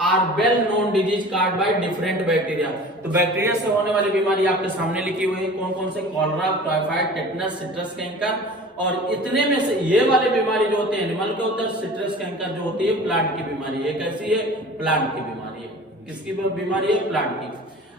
are well known disease caused by different bacteria. तो बैक्टीरिया से होने वाली बीमारी आपके सामने लिखी हुई है, कौन कौन से, cholera, typhoid, tetanus, citrus canker. और इतने में से ये वाले बीमारी जो होते हैं एनिमल के होते हैं, सिट्रस कैंकर जो होती है प्लांट की बीमारी है। कैसी है, प्लांट की बीमारी है। किसकी बीमारी है, प्लांट की।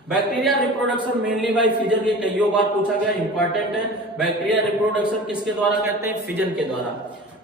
Bacteria reproduction mainly by fission, ये कई बार पूछा गया, इंपॉर्टेंट है। बैक्टीरिया रिप्रोडक्शन किसके द्वारा करते हैं, फिजन के द्वारा।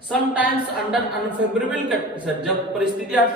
समटाइम्स अंडर अनफेवरेबल कंडीशन, जब परिस्थितियां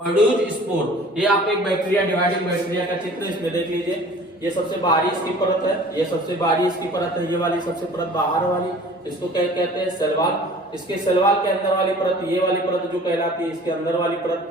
प्रोड्यूस स्पोर। ये आप एक बैक्टीरिया, डिवाइडिंग बैक्टीरिया का चित्र इसमें देख लीजिए। ये सबसे बाहरी इसकी परत है, ये सबसे बाहरी इसकी परत है, ये वाली सबसे परत बाहर वाली, इसको क्या कहते हैं, सेल वॉल। इसके सेल वॉल के अंदर वाली परत, ये वाली परत जो कहलाती है, इसके अंदर वाली परत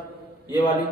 ये वाली,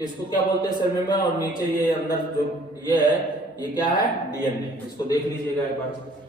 इसको क्या बोलते हैं, सेल मेम्ब्रेन। और नीचे ये अंदर जो ये है, ये क्या है, डीएनए। इसको देख लीजिएगा एक बार।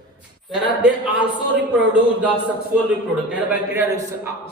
They also reproduce the sexual reproduction. Bacteria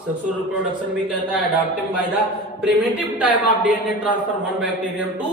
sexual reproduction भी कहता है, adapting by the primitive type of DNA transfer one bacterium to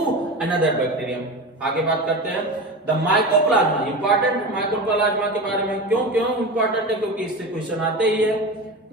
another bacterium. आगे बात करते हैं the mycoplasma, important mycoplasma के बारे में। क्यों important है, क्योंकि इससे क्वेश्चन आते ही है,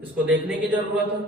इसको देखने की जरूरत है।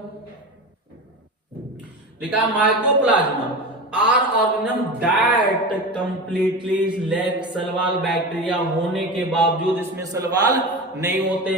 लिखा mycoplasma are organism that completely lack cell wall, bacteria होने के बावजूद इसमें सेल वॉल नहीं होते।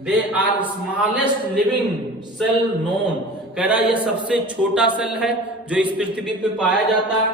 They are smallest living cell known, कह रहा है ये सबसे छोटा सेल है जो इस पृथ्वी पे पाया जाता है।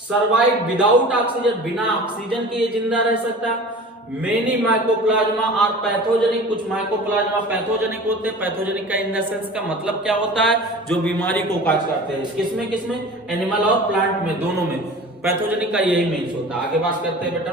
सर्वाइव विदाउट ऑक्सीजन, बिना ऑक्सीजन के ये जिंदा रह सकता है। मेनी माइकोप्लाज्मा आर पैथोजेनिक, कुछ माइकोप्लाज्मा पैथोजेनिक होते हैं। पैथोजेनिक का इन द सेंस का मतलब क्या होता है, जो बीमारी को काज करते हैं। किसमें किसमें, एनिमल और प्लांट में, दोनों में पैथोजेनिक का यही मीन्स होता है। आगे बात करते हैं बेटा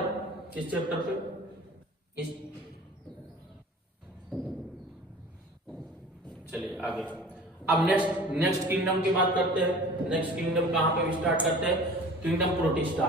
इस चैप्टर पे, चलिए आगे। अब नेक्स्ट किंगडम की बात करते हैं। नेक्स्ट किंगडम कहां पे स्टार्ट करते हैं, किंगडम प्रोटिस्टा।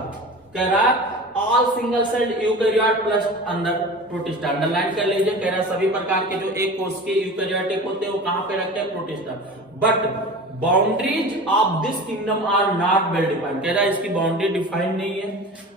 कह रहा है all single celled eukaryote plus under protista, underline कर लीजिए। कह रहा है सभी प्रकार के जो एक कोष के यूकैरियोटिक होते हैं वो कहां पे रखते हैं, Protista. But boundaries of this kingdom are not well defined, कह रहा है इसकी बाउंड्री डिफाइंड नहीं है।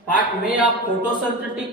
पार्ट में आप फोटोसिंथेटिक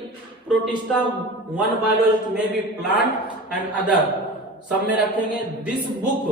प्रोटिस्टा, वन बायोलॉजिस्ट में भी प्लांट एंड अदर सब में रखेंगे। दिस बुक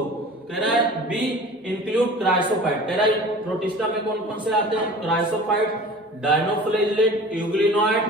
कह रहा है बी इंक्लूड क्राइसोफाइट, कह रहा है प्रोटिस्टा में कौन कौन से आते हैं, क्राइसोफाइट, डायनोफ्लैजेलेट, यूग्लिनॉइड,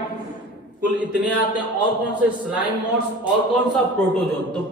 कुल इतने आते हैं। और कौन से? स्लाइम मोड्स, और कौन सा? प्रोटोजोन। तो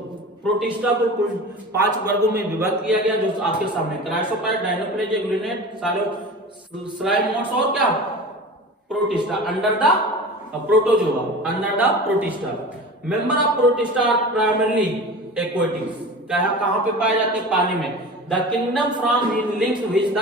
प्रोटिस्टा को कुल 5 वर्गों में विभक्त किया गया जो आपके सामने, क्राइसोपाइट, डायनोफ्लेज, यूग्लिनेट, स्लाइम मोड्स और क्या? Protista under the protozoa, under the Protista. Member of Protista are primarily aquatics, कहां पे पाए जाते हैं? पानी में। The kingdom from links with the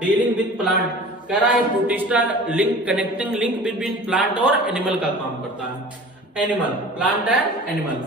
dealing with plant, कह रहा है Protista link, connecting link between plant और एनिमल का काम करता है। Animal, plant and animal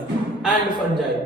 and fungi.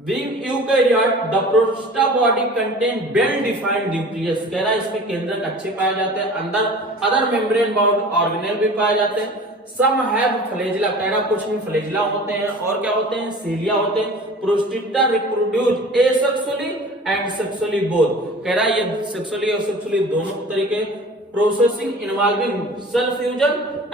Being eukaryote, the protista body contain well-defined nucleus, कह रहा है इसमें केंद्रक अच्छे पाए जाते हैं, अंदर अदर मेम्ब्रेन बाउंड ऑर्गेनेल भी पाए जाते हैं। Some have flagella, कह रहा कुछ में फ्लैजिला होते हैं और क्या होते हैं? सीलिया होते हैं। Protista reproduce asexually and sexually both, कह रहा है ये सेक्सुअली और सेक्सुअली दोनों तरीके। Processing involving cell fusion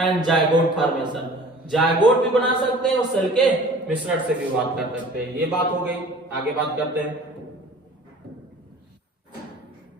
and zygote formation, zygote भी बना सकते हैं और सेल के मिश्रण से भी बात कर सकते हैं। ये बात हो गई। आगे बात करते हैं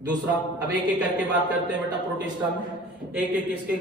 दूसरा। अब एक एक करके बात करते हैं बेटा प्रोटिस्टा में, एक एक इसके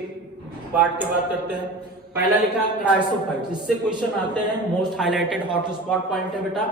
पार्ट की बात करते हैं। पहला लिखा है क्राइसोफाइट, इससे क्वेश्चन आते हैं, most highlighted hot spot point है बेटा।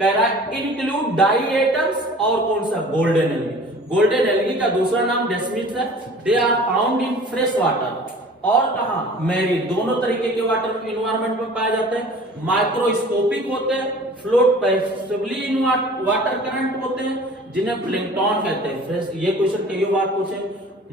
कह रहा है इंक्लूड डाई एटम्स और कौन सा? Golden algae. गोल्डन एल्गी का दूसरा नाम डेस्मिस है। They are found in fresh water और कहा? मैरी, दोनों तरीके के वाटर इन्वायरमेंट में पाए जाते हैं। माइक्रोस्कोपिक होते हैं, float passively in water current होते हैं, जिन्हें प्लैंक्टन कहते हैं। फ्रेश, ये क्वेश्चन कई बार पूछे।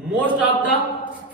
मोस्ट ऑफ द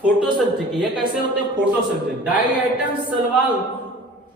फोटोसिंथेटिक, ये कैसे होते हैं? Photosynthetic. Diatom cell wall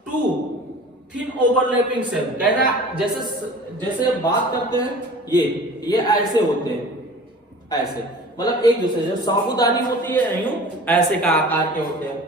two thin overlapping cell, कह रहा है जैसे बात करते हैं ये ऐसे होते हैं, ऐसे मतलब एक दूसरे से साबुदानी होती है यूं, ऐसे का आकार के होते हैं।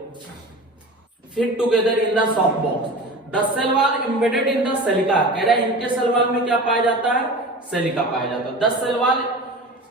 Fit together in the soft box, the cell wall embedded in the silica, कह रहा है इनके सेल वॉल में क्या पाया जाता है? सेलिका पाया जाता है। द सेल वॉल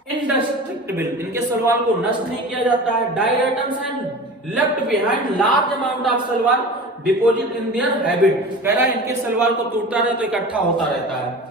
इंडेस्ट्रक्टिबल, इनके सेल वॉल को नष्ट नहीं किया जाता है। Diatoms and left behind large amount of cell wall deposit in their habit, कह रहा है इनके सेल वॉल को टूटता रहे तो इकट्ठा होता रहता है।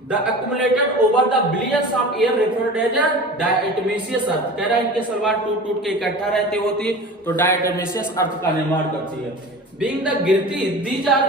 The accumulated over the billions of years referred as a diatomaceous earth, कह रहा है इनके सेल वॉल टूट के इकट्ठा रहती होती है तो diatomaceous अर्थ का निर्माण करती है। Being the गिरती, these are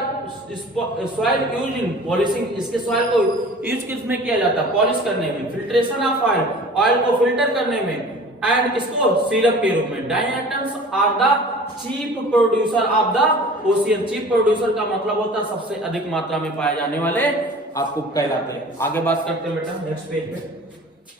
soil used in polishing, इसके soil को यूज किस में किया जाता है? पॉलिश करने में। फिल्ट्रेशन ऑफ ऑयल, ऑयल को फिल्टर करने में, एंड किसको? सिरप के रूप में। Diatoms are the chief producer of the ocean, chief producer का मतलब होता है सबसे अधिक मात्रा में पाए जाने वाले आपको कहलाते हैं। आगे बात करते हैं बेटा नेक्स्ट पेज पे,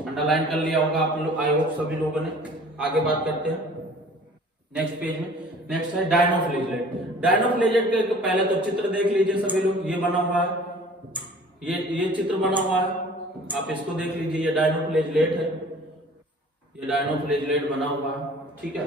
अंडरलाइन कर लिया होगा आप लोग, आई होप सभी लोगों ने। आगे बात करते हैं नेक्स्ट पेज में। नेक्स्ट है डायनोफ्लैजेलेट। डायनोफ्लैजेलेट के पहले तो चित्र देख लीजिए सभी लोग, ये बना हुआ है, ये चित्र बना हुआ है, आप इसको देख लीजिए, ये डायनोफ्लैजेलेट है, ये डायनोफ्लैजेलेट बना हुआ है, ठीक है।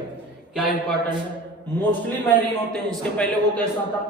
क्या इंपॉर्टेंट है? मोस्टली मैरीन होते हैं, इसके पहले वो कैसा था?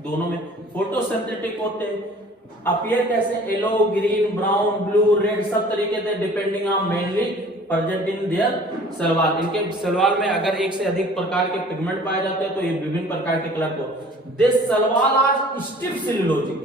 दोनों में फोटोसिंथेटिक होते हैं। अपीयर कैसे? Yellow, green, brown, blue, red, सब तरीके से depending on mainly present in their cell wall. इनके सेल वॉल में अगर एक से अधिक प्रकार के पिगमेंट पाए जाते हैं तो ये विभिन्न प्रकार के कलर को। This cell wall are stiff cellulosic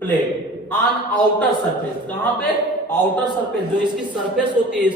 plate on outer surface, कहां पे? आउटर सरफेस, जो इसकी सरफेस होती है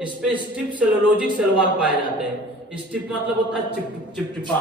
इस पे स्टिफ सेलुलोजिक सेल वॉल पाए जाते हैं। स्टिफ मतलब होता है चिपचिपा।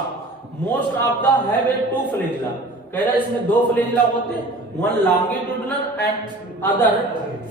Most of the have a two flagella, कह रहा है इसमें 2 फ्लैजिला होते हैं, one longitudinal and other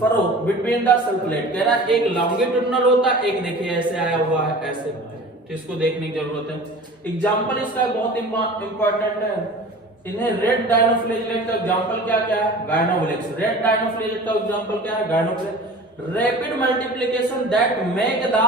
furrow between the cell plate, कह रहा है एक लॉन्गिट्यूडिनल होता है, एक देखिए ऐसे आया हुआ है, ऐसे, तो इसको देखने की जरूरत है। एग्जांपल इसका बहुत इंपॉर्टेंट है। इन्हें रेड डायनोफ्लैजेलेट का एग्जांपल क्या है? गायनोवलेक्स। रेड डायनोफ्लैजेलेट का एग्जांपल क्या है? Gonyaulax. Rapid multiplication that make the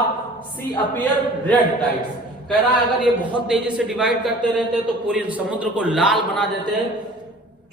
sea appear red tides, कह रहा है अगर ये बहुत तेजी से डिवाइड करते रहते हैं तो पूरी समुद्र को लाल बना देते हैं,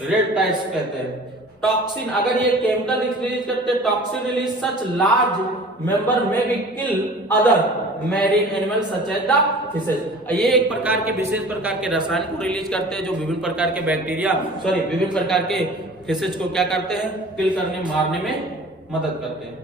रेड टाइड्स कहते हैं। टॉक्सिन, अगर ये केमिकल रिलीज करते हैं, toxin release such large member में भी kill other marine animal such as the fishes. ये एक प्रकार के विशेष प्रकार के रसायन को रिलीज करते हैं जो विभिन्न प्रकार के बैक्टीरिया विभिन्न प्रकार के फिशेस को क्या करते हैं? किल करने, मारने में मदद करते हैं।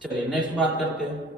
चलिए नेक्स्ट बात करते हैं।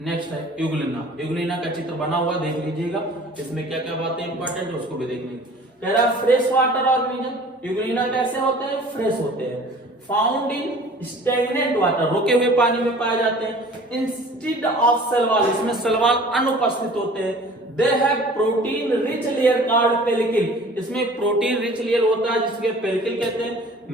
नेक्स्ट है यूग्लिना। यूग्लिना का चित्र बना हुआ देख लीजिएगा, इसमें क्या क्या बातें इंपॉर्टेंट है उसको भी देख लीजिए। कह रहा फ्रेश वाटर ऑर्गेनिज्म। यूग्लिना कैसे होते हैं? फ्रेश होते हैं। फाउंड इन स्टेगनेंट वाटर, रुके हुए पानी में पाए जाते हैं। इंस्टेड ऑफ सलवाल, इसमें सलवाल अनुपस्थित होते हैं। They have protein rich layer called pellicle, इसमें प्रोटीन रिच लेयर होता है जिसके पेलिकल कहते हैं।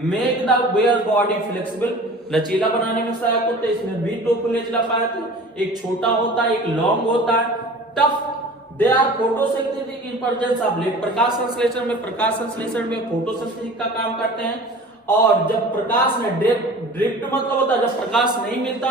Make the their body flexible, लचीला बनाने में सहायक होते हैं। इसमें भी दो फ्लैजेला पाए जाते हैं, एक छोटा होता है, एक लॉन्ग होता है। Tough, they are photosynthetic in presence of light, प्रकाश संश्लेषण में फोटोसिंथेसिस का काम करते हैं। और जब प्रकाश में ड्रिफ्ट मतलब होता है जब प्रकाश नहीं मिलता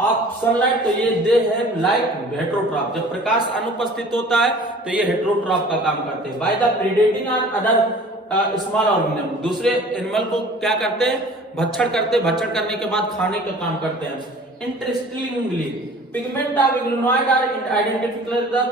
आप सनलाइट, तो ये दे है लाइट हेट्रोट्रॉप, जब प्रकाश अनुपस्थित होता है तो ये हेट्रोट्रॉप का काम करते हैं। By the predating on other small organism, दूसरे एनिमल को क्या करते हैं, भक्षण करने के बाद खाने का काम करते हैं। Interestingly pigment of euglenoid are identified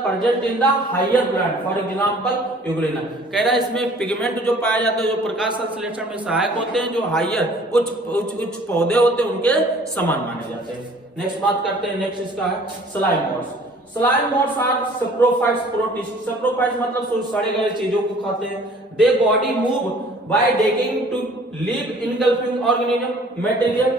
present in the higher plant, for example Euglena. कह रहा है इसमें पिगमेंट जो पाए जाते हैं जो प्रकाश संश्लेषण में सहायक होते हैं, जो हायर उच्च पौधे होते हैं उनके समान माने जाते हैं। नेक्स्ट बात करते हैं, नेक्स्ट इसका है slime moulds. Slime moulds are saprophytes protist, saprophytes मतलब सड़े गए चीजों को खाते हैं। They body move by decaying to live engulfing organism material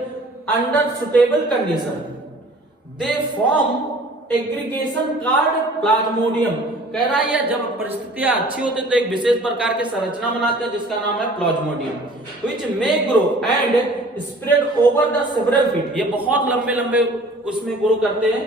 under suitable condition. They form aggregation called plasmodium. कह रहा है जब परिस्थितियां अच्छी होती तो एक विशेष प्रकार के संरचना बनाते हैं जिसका नाम है Plasmodium, which may grow and spread over the several feet, ये बहुत लंबे लंबे उसमें ग्रो करते हैं।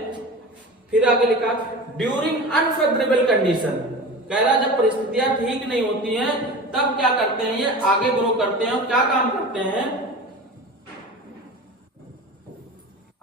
फिर आगे लिखा ड्यूरिंग अनफेवरेबल कंडीशन, कह रहा जब परिस्थितियां ठीक नहीं होती हैं तब क्या करते हैं, ये आगे ग्रो करते हैं और क्या काम करते हैं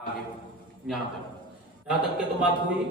आगे। यहां तक के तो बात हुई,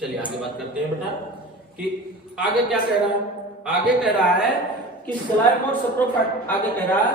चलिए आगे बात करते हैं बेटा कि आगे क्या कह रहा है। आगे कह रहा है कि स्लाइम और सैप्रोफाइट, आगे कह रहा है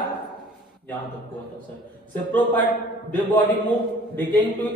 यहां तक हुआ था sir, saprophyte they body move decaying to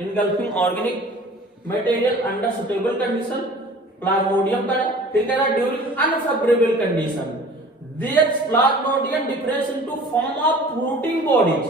engulfing organic material under suitable condition, plasmodium का। फिर कह रहा है during unfavourable condition their plasmodium difference into form of fruiting bodies,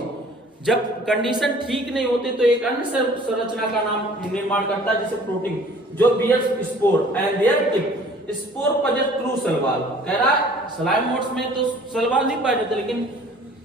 जब कंडीशन ठीक नहीं होती तो एक अन्य संरचना का नाम निर्माण करता है जिसे फ्रूटिंग, जो bears spore and their tip spore possess through cell wall. कह रहा है स्लाइमोर्स में तो सलवाल नहीं पाए जाते लेकिन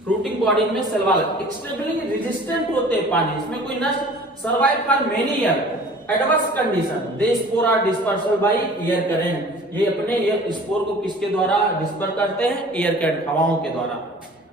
फ्रूटिंग बॉडी में सलवाल एक्सट्रीमली रेजिस्टेंट होते हैं पानी, इसमें कोई नष्ट survive for many year adverse condition. They spore are dispersal by air current, ये अपने ये स्पोर को किसके द्वारा डिस्पर्स करते हैं, एयर करंट, हवाओं के द्वारा।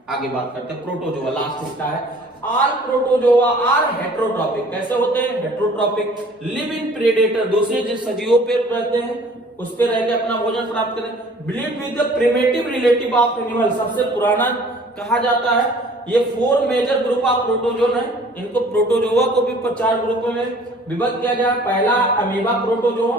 आगे बात करते हैं प्रोटोजोआ, लास्ट हिस्सा है। All protozoa are heterotrophic, कैसे होते हैं हेट्रोट्रॉपिक, लिव इन प्रेडेटर, दूसरे जिस सजीवों पे रहते हैं उस पे रह के अपना भोजन प्राप्त करें। Believe with the primitive relative of animal, सबसे पुराना कहा जाता है। ये 4 मेजर ग्रुप ऑफ प्रोटोजोन है, इनको प्रोटोजोआ को भी 4 ग्रुपों में विभक्त किया गया। पहला amoeba protozoa,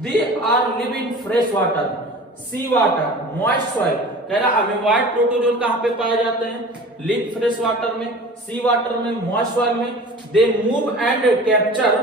they are live in fresh water, sea water, moist soil. कह रहा अमीबॉइड प्रोटोजोन कहां पे पाए जाते हैं, लिव फ्रेश वाटर में, सी वाटर में, मॉइस्ट सॉइल में। दे मूव एंड कैप्चर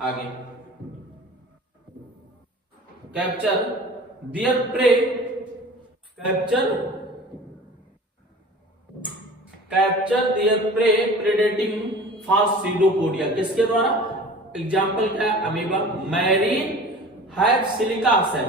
आगे capture their prey, capture their prey predating fast pseudopodia, किसके द्वारा, एग्जाम्पल क्या है amoeba. Marine have silica cell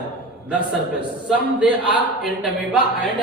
the surface, some they are Entamoeba and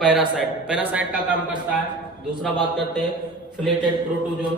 parasite, parasite का काम करता है। दूसरा बात करते हैं flagellated protozoan,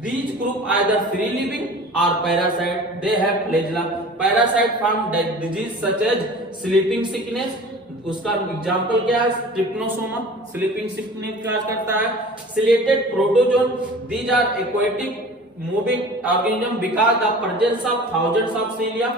these group either free living और parasite, they have flagella. Parasite form disease such as sleeping sickness, उसका एग्जांपल क्या है ट्रिप्नोसोमा, स्लीपिंग सिकनेस क्या करता है। Ciliated protozoan, these are aquatic moving organism because the presence of thousands of cilia,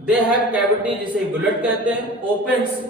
they have cavity जिसे gullet कहते हैं, opens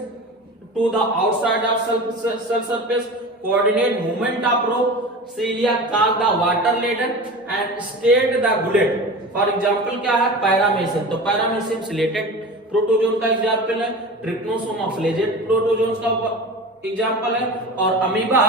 to the outside of cell surface, coordinate movement of row cilia called the water ladder and stayed the gullet. For example क्या है Paramecium, तो Paramecium ciliated protozoan का example है, Trypanosoma flagellated protozoan का example है और amoeba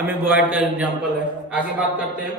amoeboid का example है। आगे बात करते हैं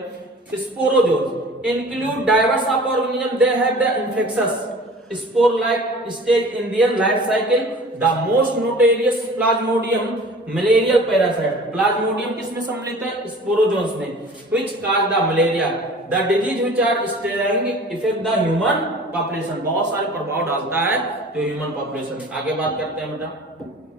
sporozoans, include diverse of organism, they have the infectious spore like stage in their life cycle. The most notorious plasmodium malarial parasite, plasmodium किसमें सम्मिलित है, स्पोरोजोन्स में, which cause the malaria, the disease which are spreading affect the human population, बहुत सारे प्रभाव डालता है जो ह्यूमन पॉपुलेशन। आगे बात करते हैं बेटा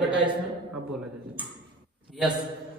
बेटा इसमें अब बोला जैसे यस।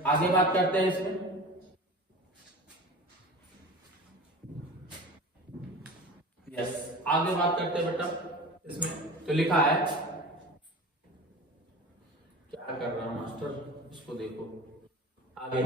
आगे बात करते हैं इसमें, यस आगे बात करते हैं बेटा इसमें। तो लिखा है, क्या कर रहा है मास्टर, इसको देखो आगे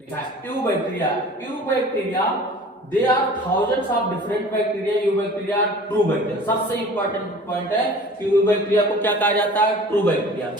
लिखा है eubacteria. Eubacteria they are thousands of different bacteria. Eubacteria true bacteria. सबसे इंपॉर्टेंट पॉइंट है कि यूबैक्टीरिया को क्या कहा जाता है, true bacteria.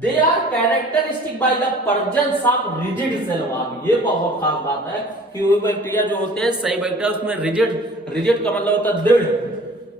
They are characteristic by the presence of rigid cell wall. ये बहुत खास बात है कि यूबैक्टीरिया जो होते हैं सही बैक्टीरिया उसमें रिजिड का मतलब होता है दृढ़।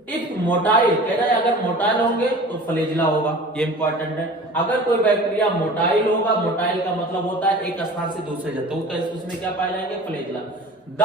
इफ मोटाइल, कह रहा है अगर मोटाइल होंगे तो फ्लैजिला होगा, ये इंपॉर्टेंट है। अगर कोई बैक्टीरिया मोटाइल होगा, मोटाइल का मतलब होता है एक स्थान से दूसरे जगह, तो उसमें क्या पाए जाएंगे, flagella. The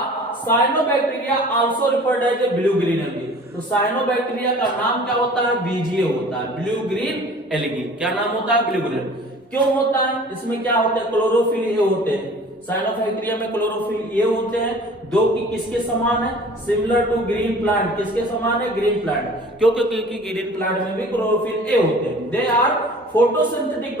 cyanobacteria also referred as a blue green algae. तो साइनोबैक्टीरिया का नाम क्या होता है, बीजीए होता है, ब्लू ग्रीन एल्गी। क्या नाम होता है, ब्लू ग्रीन। क्यों होता है, इसमें क्या होता है, क्लोरोफिल ए होते हैं। साइनोबैक्टीरिया में क्लोरोफिल ये होते हैं, दो की किसके समान है, सिमिलर टू ग्रीन प्लांट। किसके समान है, ग्रीन प्लांट। क्योंकि ग्रीन प्लांट में भी क्लोरोफिल ए होते हैं। They are photosynthetic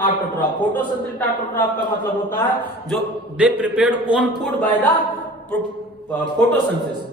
autotroph. Photosynthetic autotroph का मतलब होता है जो they prepared own food by the photosynthesis.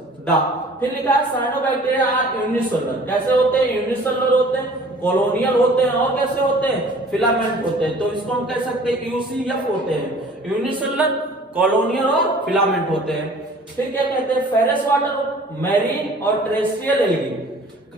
फिर लिखा है साइनोबैक्टीरिया आर यूनिसेलुलर। कैसे होते हैं, यूनिसेलुलर होते हैं, कॉलोनियल होते हैं, और कैसे होते हैं, फिलामेंट होते हैं। तो इसको हम कह सकते हैं यूसीएफ होते हैं, यूनिसेलुलर, कॉलोनियल और फिलामेंट होते हैं। फिर क्या कहते हैं, फेरस वाटर, मैरीन और टेरेस्ट्रियल एल्गी।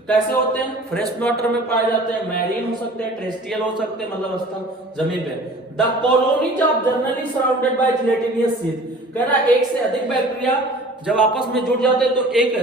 कैसे होते हैं, फ्रेश वाटर में पाए जाते हैं, मैरीन हो सकते हैं, टेरेस्ट्रियल हो सकते हैं, मतलब स्थल जमीन पे। The colonies are generally surrounded by gelatinous sheath. कह रहा है एक से अधिक बैक्टीरिया जब आपस में जुड़ जाते हैं तो एक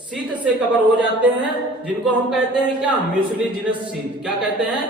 शीथ से कवर हो जाते हैं, जिनको हम कहते हैं क्या, म्यूसिलीजिनस शीथ। क्या कहते हैं,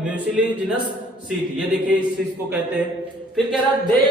म्यूसिलीजिनस शीथ। ये देखिए इस शीथ को कहते हैं। फिर कह रहा है they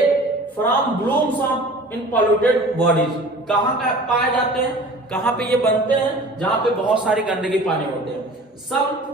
from blooms of in polluted bodies. कहां पाए जाते हैं, कहां पे ये बनते हैं, जहां पे बहुत सारी गंदगी पानी होते हैं। सब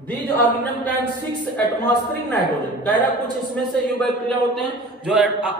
These organisms can fix atmospheric nitrogen। कह रहा कुछ इसमें से यूबैक्टीरिया होते हैं जो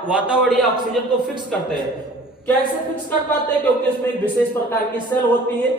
वातावरणीय ऑक्सीजन को फिक्स करते हैं। कैसे फिक्स कर पाते हैं, क्योंकि उसमें एक विशेष प्रकार की सेल होती है,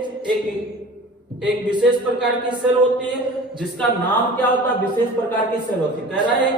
एक विशेष प्रकार की सेल होती है जिसका नाम क्या होता है, विशेष प्रकार की सेल होती है। कह रहा है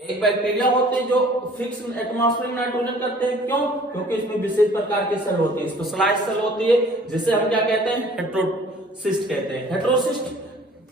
एक बैक्टीरिया होते हैं जो फिक्स एटमॉस्फेरिक नाइट्रोजन करते हैं। क्यों, क्योंकि इसमें विशेष प्रकार की सेल होती है, स्पेशलाइज्ड सेल होती है, जिसे हम क्या कहते हैं, हेट्रोसिस्ट कहते हैं। हेट्रोसिस्ट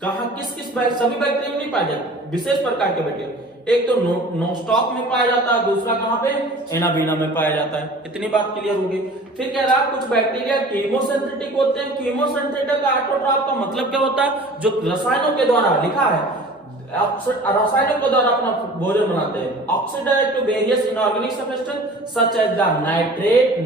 कहां किस सभी बैक्टीरिया में नहीं पाया जाता, विशेष प्रकार के बैक्टीरिया। एक तो नोस्टॉक में पाया जाता है, दूसरा कहां पे, एनाबीना में पाया जाता है। इतनी बात क्लियर होगी। फिर कह रहा कुछ बैक्टीरिया कीमोसिंथेटिक होते हैं। कीमोसिंथेटिक ऑटोट्रॉफ का मतलब क्या होता है, जो रसायनों के द्वारा, लिखा है रसायनों के द्वारा अपना भोजन बनाते हैं। Oxidise to various inorganic substance such as the nitrate,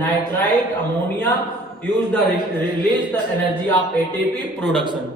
nitrite, ammonia use the release the energy of ATP production.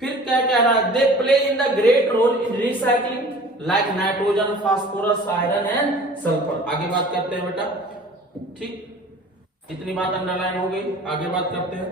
फिर क्या कह रहा है, they play in the great role in recycling like nitrogen, phosphorus, iron and sulphur. आगे बात करते हैं बेटा, ठीक, इतनी बात अंडरलाइन हो गई। आगे बात करते हैं।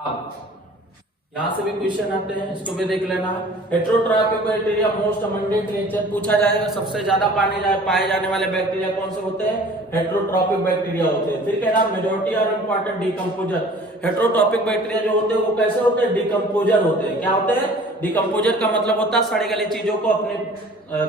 अब यहां से भी क्वेश्चन आते हैं, इसको भी देख लेना। Heterotrophic bacteria most abundant nature पूछा जाएगा, सबसे ज्यादा पाए जाने वाले बैक्टीरिया कौन से होते हैं, हेट्रोट्रॉपिक बैक्टीरिया होते हैं। फिर कह रहा मेजॉरिटी और इंपॉर्टेंट डिकम्पोजर। हेट्रोट्रॉपिक बैक्टीरिया जो होते हैं वो कैसे होते हैं, डिकम्पोजर होते हैं। क्या होते हैं, डिकम्पोजर का मतलब होता है सड़ी गली चीजों को अपने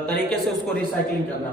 तरीके से उसको रिसाइकलिंग करना।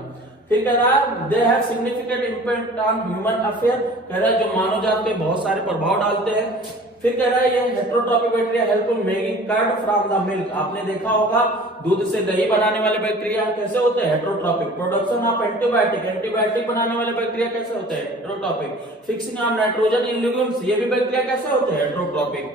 फिर कह रहा है they have significant impact on human affair. कह रहा है जो मानव जात पे बहुत सारे प्रभाव डालते हैं। फिर कह रहा है ये heterotrophic bacteria help in making curd from the milk. आपने देखा होगा दूध से दही बनाने वाले बैक्टीरिया कैसे होते हैं, heterotrophic. Production of antibiotic, antibiotic बनाने वाले बैक्टीरिया कैसे होते हैं, heterotrophic. Fixing of nitrogen in legumes, ये भी बैक्टीरिया कैसे होते हैं, हेट्रोट्रॉपिक।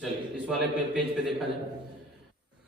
चलिए इस वाले पेज पे देखा जाए,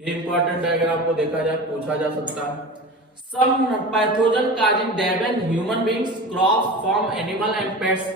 ये इंपॉर्टेंट है, अगर आपको देखा जाए पूछा जा सकता है। Some pathogen causing death in human beings, crops from animal and pets,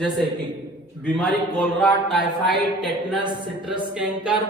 जैसे कि बीमारी cholera, typhoid, tetanus, citrus canker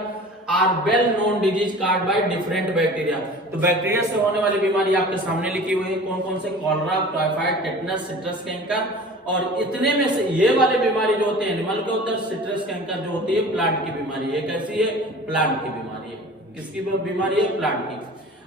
are well known disease caused by different bacteria. तो बैक्टीरिया से होने वाली बीमारी आपके सामने लिखी हुई है, कौन कौन से, cholera, typhoid, tetanus, citrus canker. और इतने में से ये वाले बीमारी जो होते हैं एनिमल के होते हैं, सिट्रस कैंकर जो होती है प्लांट की बीमारी है। कैसी है, प्लांट की बीमारी है। किसकी बीमारी है, प्लांट की।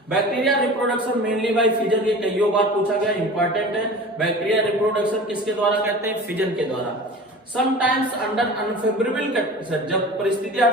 Bacteria reproduction mainly by fission, ये कईयों बार पूछा गया, इंपॉर्टेंट है। बैक्टीरिया रिप्रोडक्शन किसके द्वारा कहते हैं, फिजन के द्वारा। समटाइम्स अंडर अनफेवरेबल कंडीशन, जब परिस्थितियां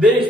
देश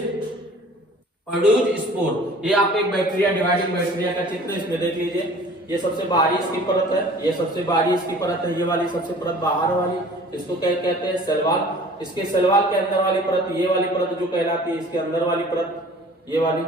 प्रोड्यूस स्पोर। ये आप एक बैक्टीरिया, डिवाइडिंग बैक्टीरिया का चित्र इसमें देख लीजिए। ये सबसे बाहरी इसकी परत है, ये सबसे बाहरी इसकी परत है, ये वाली सबसे परत बाहर वाली, इसको क्या कहते हैं, सेल वॉल। इसके सेल वॉल के अंदर वाली परत, ये वाली परत जो कहलाती है, इसके अंदर वाली परत ये वाली,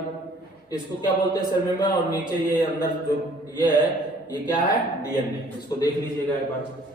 इसको क्या बोलते हैं, सेल मेम्ब्रेन। और नीचे ये अंदर जो ये है, ये क्या है, डीएनए। इसको देख लीजिएगा एक बार।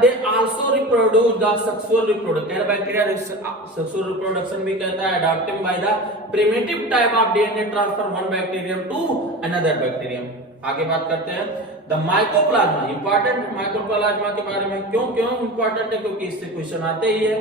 They also reproduce the sexual reproduction, bacteria sexual reproduction भी कहता है, adopting by the primitive type of DNA transfer one bacterium to another bacterium. आगे बात करते हैं द माइकोप्लाज्मा। इंपॉर्टेंट माइकोप्लाज्मा के बारे में, क्यों क्यों इंपॉर्टेंट है, क्योंकि इससे क्वेश्चन आते ही है,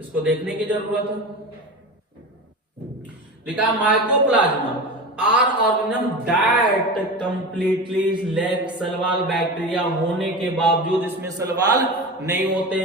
इसको देखने की जरूरत है। लिखा mycoplasma are organism that completely lack cell wall, bacteria होने के बावजूद इसमें सेल वॉल नहीं होते।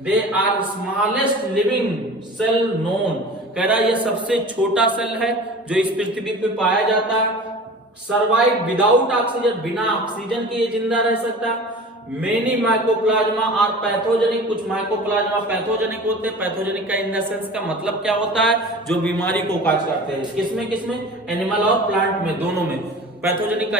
They are smallest living cell known, कह रहा है ये सबसे छोटा सेल है जो इस पृथ्वी पे पाया जाता है। सर्वाइव विदाउट ऑक्सीजन, बिना ऑक्सीजन के ये जिंदा रह सकता है। मेनी माइकोप्लाज्मा आर पैथोजेनिक, कुछ माइकोप्लाज्मा पैथोजेनिक होते हैं। पैथोजेनिक का इन द सेंस का मतलब क्या होता है, जो बीमारी को काज करते हैं। किसमें किसमें, एनिमल और प्लांट में, दोनों में पैथोजेनिक का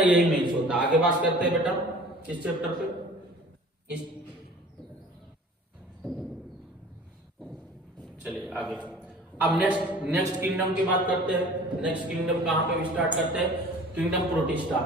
यही मीन्स होता है। आगे बात करते हैं बेटा इस चैप्टर पे, चलिए आगे। अब नेक्स्ट किंगडम की बात करते हैं। नेक्स्ट किंगडम कहां पे स्टार्ट करते हैं, किंगडम प्रोटिस्टा।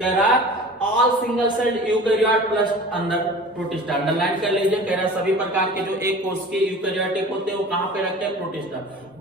कह रहा है all single celled eukaryote plus अंदर प्रोटिस्टा, अंडरलाइन कर लीजिए। कह रहा है सभी प्रकार के जो एक कोष के यूकेरियोटिक होते हैं वो कहां पे रखते हैं, Protista.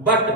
But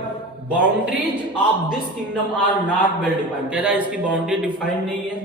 boundaries of this kingdom are not well defined, कह रहा है इसकी बाउंड्री डिफाइंड नहीं है।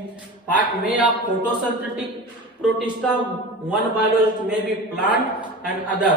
पार्ट में आप फोटोसिंथेटिक प्रोटिस्टा, वन बायोलॉजिस्ट में भी प्लांट एंड अदर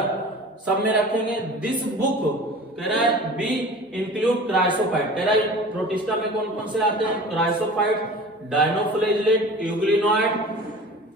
सब में रखेंगे। दिस बुक कह रहा है बी इंक्लूड क्राइसोफाइट, कह रहा है प्रोटिस्टा में कौन कौन से आते हैं, क्राइसोफाइट, डायनोफ्लैजिलेट, यूग्लिनोइड,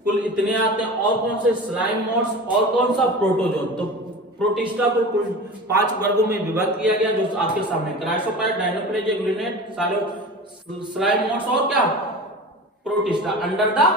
कुल इतने आते हैं। और कौन से, स्लाइम मोड्स, और कौन सा, प्रोटोजोन। तो प्रोटिस्टा को कुल 5 वर्गों में विभक्त किया गया जो आपके सामने, chrysophyte, dinoflagellate, euglenoid, slime moulds और क्या, Protista under the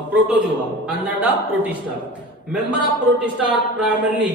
protozoa, under the Protista. Member of Protista are primarily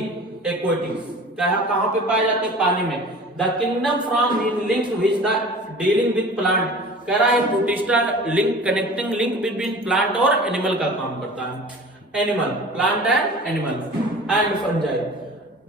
aquatic, कहां पे पाए जाते हैं, पानी में। The kingdom from link with the dealing with plant, कह रहा है Protista link, connecting link between plant और एनिमल का काम करता है। Animal, plant and animal and fungi.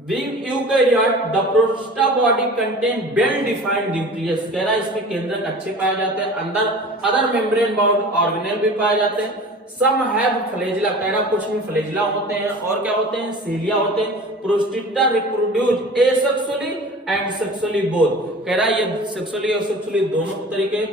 Being eukaryote the Protista body contain well defined nucleus, कह रहा है इसमें केंद्रक अच्छे पाए जाते हैं, अंदर अदर मेम्ब्रेन बाउंड ऑर्गेनेल भी पाए जाते हैं। सम हैव फ्लैजिला, कह रहा कुछ में फ्लैजिला होते हैं और क्या होते हैं, सीलिया होते हैं। Protista reproduce asexually and sexually both, कह रहा है ये सेक्सुअली और सेक्सुअली दोनों तरीके।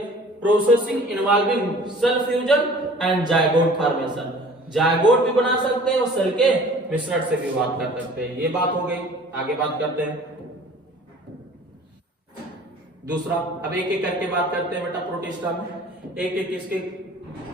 Processing involving cell fusion and zygote formation, zygote भी बना सकते हैं और सेल के मिश्रण से भी बात कर सकते हैं। ये बात हो गई। आगे बात करते हैं दूसरा। अब एक एक करके बात करते हैं बेटा प्रोटिस्टा में, एक एक इसके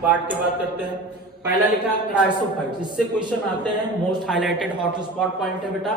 पार्ट की बात करते हैं। पहला लिखा है क्राइसोफाइट्स, इससे क्वेश्चन आते हैं, most highlighted hot spot point है बेटा।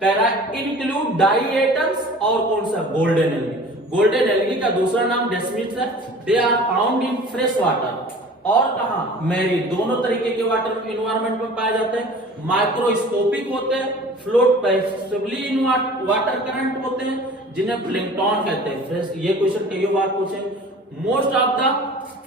कह रहा है इंक्लूड डाई एटम्स और कौन सा, गोल्डन एल्गी। गोल्डन एल्गी का दूसरा नाम डेस्मिट्स है। They are found in fresh water और कहा, मैरी, दोनों तरीके के वाटर इन्वायरमेंट में पाए जाते हैं। माइक्रोस्कोपिक होते हैं, float passively in water current होते हैं, जिन्हें प्लैंकटन कहते हैं। फ्रेश, ये क्वेश्चन कई बार पूछे। मोस्ट ऑफ द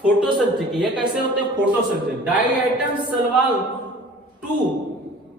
फोटोसिंथेटिक, ये कैसे होते हैं, photosynthetic. Diatom cell wall two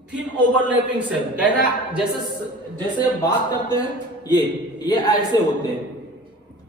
thin overlapping cell, कह रहा है जैसे बात करते हैं ये ऐसे होते हैं,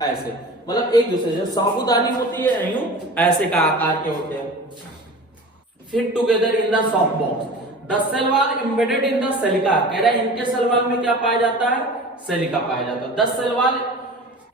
ऐसे मतलब एक दूसरे से साबुदानी होती है यूं, ऐसे का आकार के होते हैं। Fit together in the soft box, the cell wall embedded in the silica, कह रहा है इनके सेल वॉल में क्या पाया जाता है, सेलिका पाया जाता है। द सेल वॉल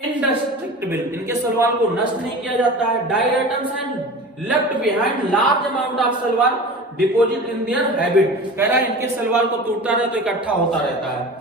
इंडेस्ट्रक्टिबल, इनके सेल वॉल को नष्ट नहीं किया जाता है। Diatoms and left behind large amount of cell wall deposit in their habit, कह रहा है इनके सेल वॉल को टूटता रहे तो इकट्ठा होता रहता है।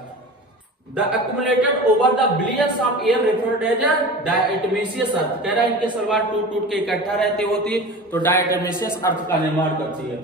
The accumulated over the billions of years referred as diatomaceous earth, कह रहा है इनके सेल वॉल टूट टूट के इकट्ठा रहती होती है तो डायटोमेशियस अर्थ का निर्माण करती है।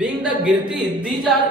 Being the गिरती, these are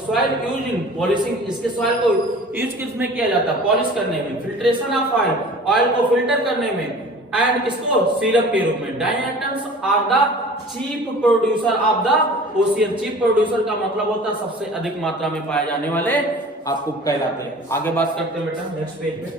soil used in polishing, इसके सॉइल को यूज किस में किया जाता है, पॉलिश करने में। फिल्ट्रेशन ऑफ ऑयल, ऑयल को फिल्टर करने में। एंड किसको सिरप के रूप में। Diatoms are the chief producer of the ocean. Chief producer का मतलब होता है सबसे अधिक मात्रा में पाए जाने वाले आपको कहलाते हैं। आगे बात करते हैं बेटा नेक्स्ट पेज पे,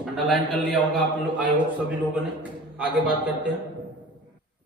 अंडरलाइन कर लिया होगा आप लोग, आई होप सभी लोगों ने। आगे बात करते हैं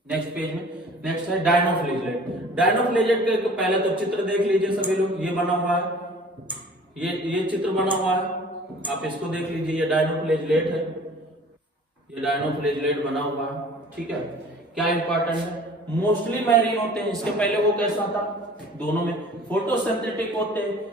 नेक्स्ट पेज में। नेक्स्ट है डायनोफ्लेजेलेट। डायनोफ्लेजेलेट के पहले तो चित्र देख लीजिए सभी लोग, ये बना हुआ है, ये चित्र बना हुआ है, आप इसको देख लीजिए, ये डायनोफ्लेजेलेट है, ये डायनोफ्लेजेलेट बना हुआ है, ठीक है। क्या इंपॉर्टेंट है, मोस्टली मैरीन होते हैं। इसके पहले वो कैसा था, दोनों में फोटोसिंथेटिक होते हैं।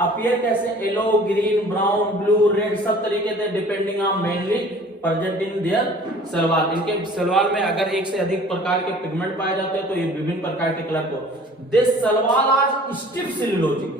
अपीयर कैसे, yellow, green, brown, blue, red, सब तरीके से depending on mainly present in there salwar. इनके सलवार में अगर एक से अधिक प्रकार के पिगमेंट पाए जाते हैं तो ये विभिन्न प्रकार के कलर को। This cell wall are stiff cellulosic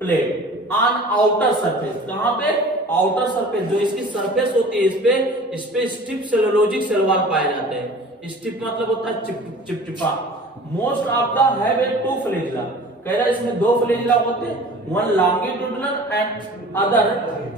plate on outer surface. कहां पे, आउटर सरफेस, जो इसकी सरफेस होती है इस पे स्टिफ सेलुलोजिक सलवार पाए जाते हैं। स्टिफ मतलब होता है चिपचिपा। Most of the have a two flagella, कह रहा है इसमें दो फ्लेजिला होते हैं, one longitudinal and other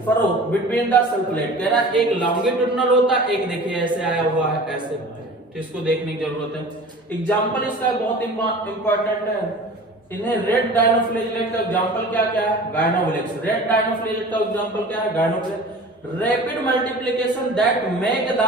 furrow between the cell plate. कह रहा है एक लॉन्गिट्यूडिनल होता है, एक देखिए ऐसे आया हुआ है, ऐसे, तो इसको देखने की जरूरत है। एग्जांपल इसका बहुत इंपॉर्टेंट है। इन्हें रेड डायनोफ्लेजेलेट का एग्जांपल क्या क्या है, गायनोविलेक्स। रेड डायनोफ्लेजेलेट का एग्जांपल क्या है, Gonyaulax. Rapid multiplication that make the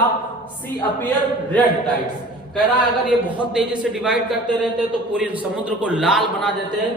sea appear red tides. कह रहा है अगर ये बहुत तेजी से डिवाइड करते रहते हैं तो पूरी समुद्र को लाल बना देते हैं,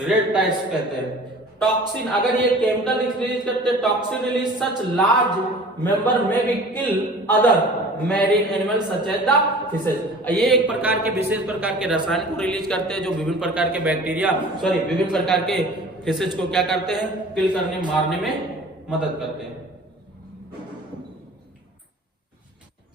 रेड टाइड्स कहते हैं। टॉक्सिन, अगर ये केमिकल रिलीज करते हैं, toxin release such large member may be kill other marine animal such as the fishes. ये एक प्रकार के विशेष प्रकार के रसायन को रिलीज करते हैं जो विभिन्न प्रकार के बैक्टीरिया विभिन्न प्रकार के फिशेज को क्या करते हैं, किल करने, मारने में मदद करते हैं।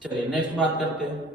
चलिए नेक्स्ट बात करते हैं।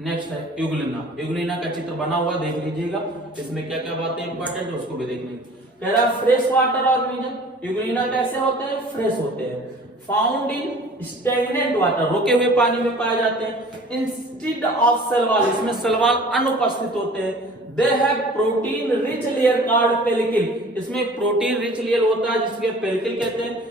नेक्स्ट है यूग्लिना। यूग्लिना का चित्र बना हुआ देख लीजिएगा, इसमें क्या क्या बातें इंपॉर्टेंट है उसको भी देख लीजिए। कह रहा है फ्रेश वाटर ऑर्गेनिज्म। यूग्लिना कैसे होते हैं, फ्रेश होते हैं। फाउंड इन स्टेगनेंट वाटर, रुके हुए पानी में पाए जाते हैं। इंस्टेड ऑफ सलवाल, इसमें सलवाल अनुपस्थित होते हैं। They have protein rich layer called pellicle, इसमें प्रोटीन रिच लेयर होता है जिसके पेलिकल कहते हैं।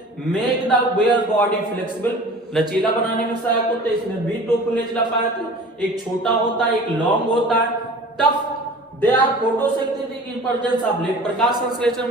Make the their body flexible, लचीला बनाने में सहायक होते हैं। इसमें भी टू फ्लेजिला पाए जाते हैं, एक छोटा होता है, एक लॉन्ग होता है। Tough, they are photosynthetic in presence of light, प्रकाश संश्लेषण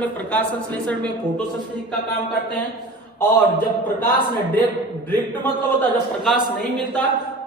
में फोटोसिंथेसिस का काम करते हैं। और जब प्रकाश में ड्रिफ्ट मतलब होता है जब प्रकाश नहीं मिलता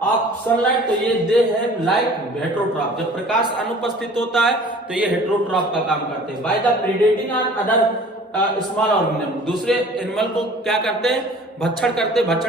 आप सनलाइट, तो ये दे है लाइट हेट्रोट्रॉप। जब प्रकाश अनुपस्थित होता है तो ये हेट्रोट्रॉप का काम करते हैं। By the predating on other small organism, दूसरे एनिमल को क्या करते हैं, भक्षण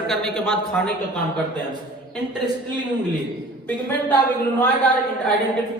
करने के बाद खाने का काम करते हैं। Interestingly pigment of euglenoid are identified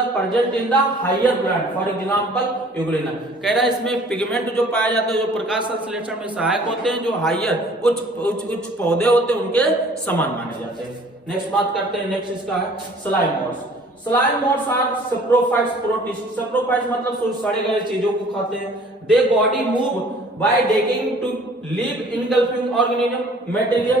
present in the higher plant, for example Euglena. कह रहा है इसमें पिगमेंट जो पाया जाता है जो प्रकाश संश्लेषण में सहायक होते हैं, जो हायर उच्च पौधे होते हैं उनके समान माने जाते हैं। नेक्स्ट बात करते हैं, नेक्स्ट इसका है slime moulds. Slime moulds are saprophytes protist. Saprophytes मतलब सड़े गए चीजों को खाते हैं। They body move by digging to leave engulfing organism material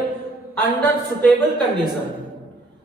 under suitable condition.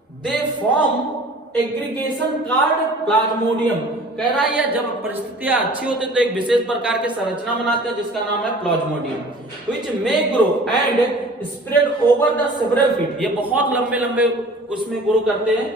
They form aggregation called plasmodium. कह रहा है जब परिस्थितियां अच्छी होती है तो एक विशेष प्रकार के संरचना बनाते हैं जिसका नाम है Plasmodium, which may grow and spread over the several feet। ये बहुत लंबे लंबे उसमें ग्रो करते हैं।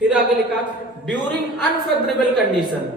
फिर आगे लिखा ड्यूरिंग अनफेवरेबल कंडीशन।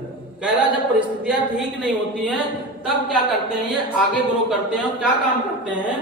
कह रहा है जब परिस्थितियां ठीक नहीं होती हैं तब क्या करते हैं, ये आगे ग्रो करते हैं और क्या काम करते हैं,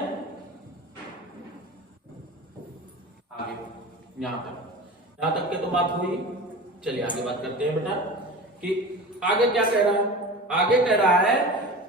आगे यहां तक के तो बात हुई। चलिए आगे बात करते हैं बेटा कि आगे क्या कह रहा है। आगे कह रहा है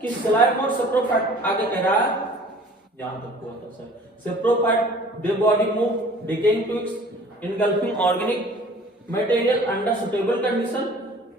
कि स्लाइम और सैप्रोफाइट, आगे कह रहा है यहां तक हुआ था sir. Saprophyte they body move decaying to engulfing organic material under suitable condition,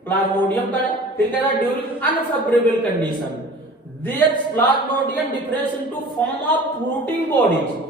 plasmodium का। फिर कह रहा है during unfavourable condition their plasmodium difference into form of fruiting bodies.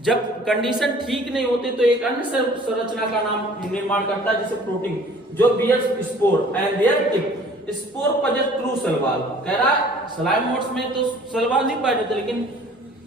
जब कंडीशन ठीक नहीं होती तो एक अन्य संरचना का नाम निर्माण करता है जिसे फ्रूटिंग, जो bears spore and their tip spore possess through cell wall. कह रहा है स्लाइमोर्स में तो सलवाल नहीं पाए जाते लेकिन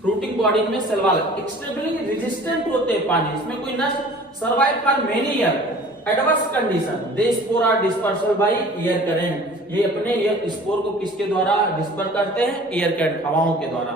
फ्रूटिंग बॉडीज में सलवाल एक्सट्रीमली रेजिस्टेंट होते हैं पानी, इसमें कोई नष्ट survive for many year adverse condition. They spore are dispersal by air current. ये अपने ये स्पोर को किसके द्वारा डिस्पर्स करते हैं, एयर करंट, हवाओं के द्वारा।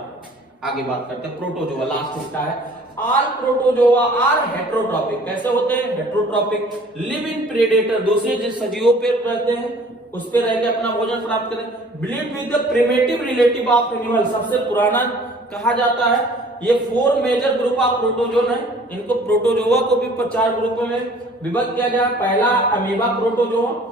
आगे बात करते हैं प्रोटोजोआ, लास्ट इसका है ऑल प्रोटोजोआ आर हेट्रोट्रॉपिक, कैसे होते हैं? हेट्रोट्रॉपिक, लिव इन प्रेडेटर, दूसरे जिस सजीवों पे रहते हैं उस पे रह के अपना भोजन प्राप्त करें। Bleed with the primitive relative of animal, सबसे पुराना कहा जाता है। ये 4 मेजर ग्रुप ऑफ प्रोटोजोन है, इनको प्रोटोजोआ को भी 4 ग्रुपों में विभक्त किया गया। पहला amoeba protozoa,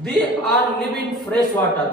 they are live in fresh water,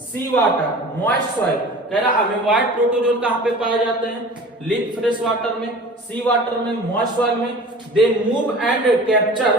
sea water, moist soil. कह रहा अमीबॉइड प्रोटोजोन कहां पे पाए जाते हैं? लिव फ्रेश वाटर में, सी वाटर में, मॉइस्ट सॉइल में। दे मूव एंड कैप्चर,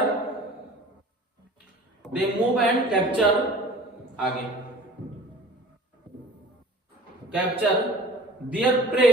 आगे capture their prey,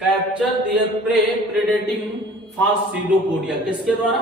capture their prey predating for pseudopodia, किसके द्वारा?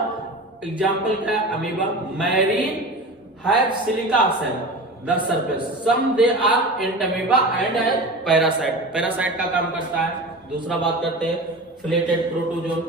एग्जाम्पल क्या है? Amoeba. Marine have silica cell the surface, some they are Entamoeba and parasite, parasite का काम करता है। दूसरा बात करते हैं flagellated protozoan,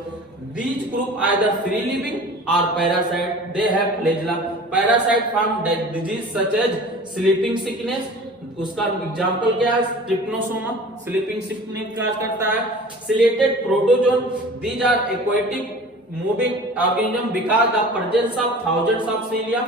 these group either free living और parasite, they have flagella. Parasite form disease such as sleeping sickness, उसका एग्जांपल क्या है? ट्रिप्नोसोमा, स्लीपिंग सिकनेस का करता है। Ciliated protozoan, these are aquatic moving organism because the presence of thousands of cilia,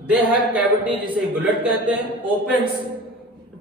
they have cavity जिसे gullet कहते हैं, opens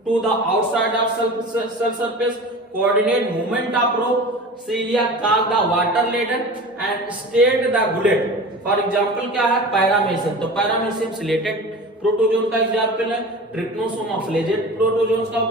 to the outside of cell surface, coordinate movement of row, cilia cause the water laden and stayed the gullet। For example क्या है? Paramecium, तो Paramecium ciliated protozoan का example है, Trypanosoma flagellated protozoan का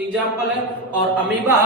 example है, और amoeba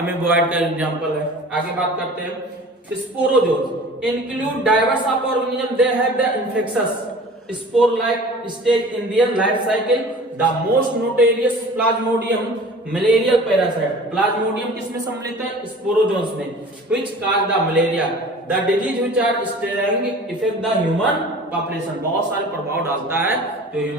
amoeboid का example है। आगे बात करते हैं sporozoans, include diverse of organism, they have the infectious spore like stage in their life cycle. The most notorious plasmodium malarial parasite, plasmodium किसमें सम्मिलित है? स्पोरोजोन्स में, which cause the malaria, the disease which are steering effect the human population, बहुत सारे प्रभाव डालता है जो ह्यूमन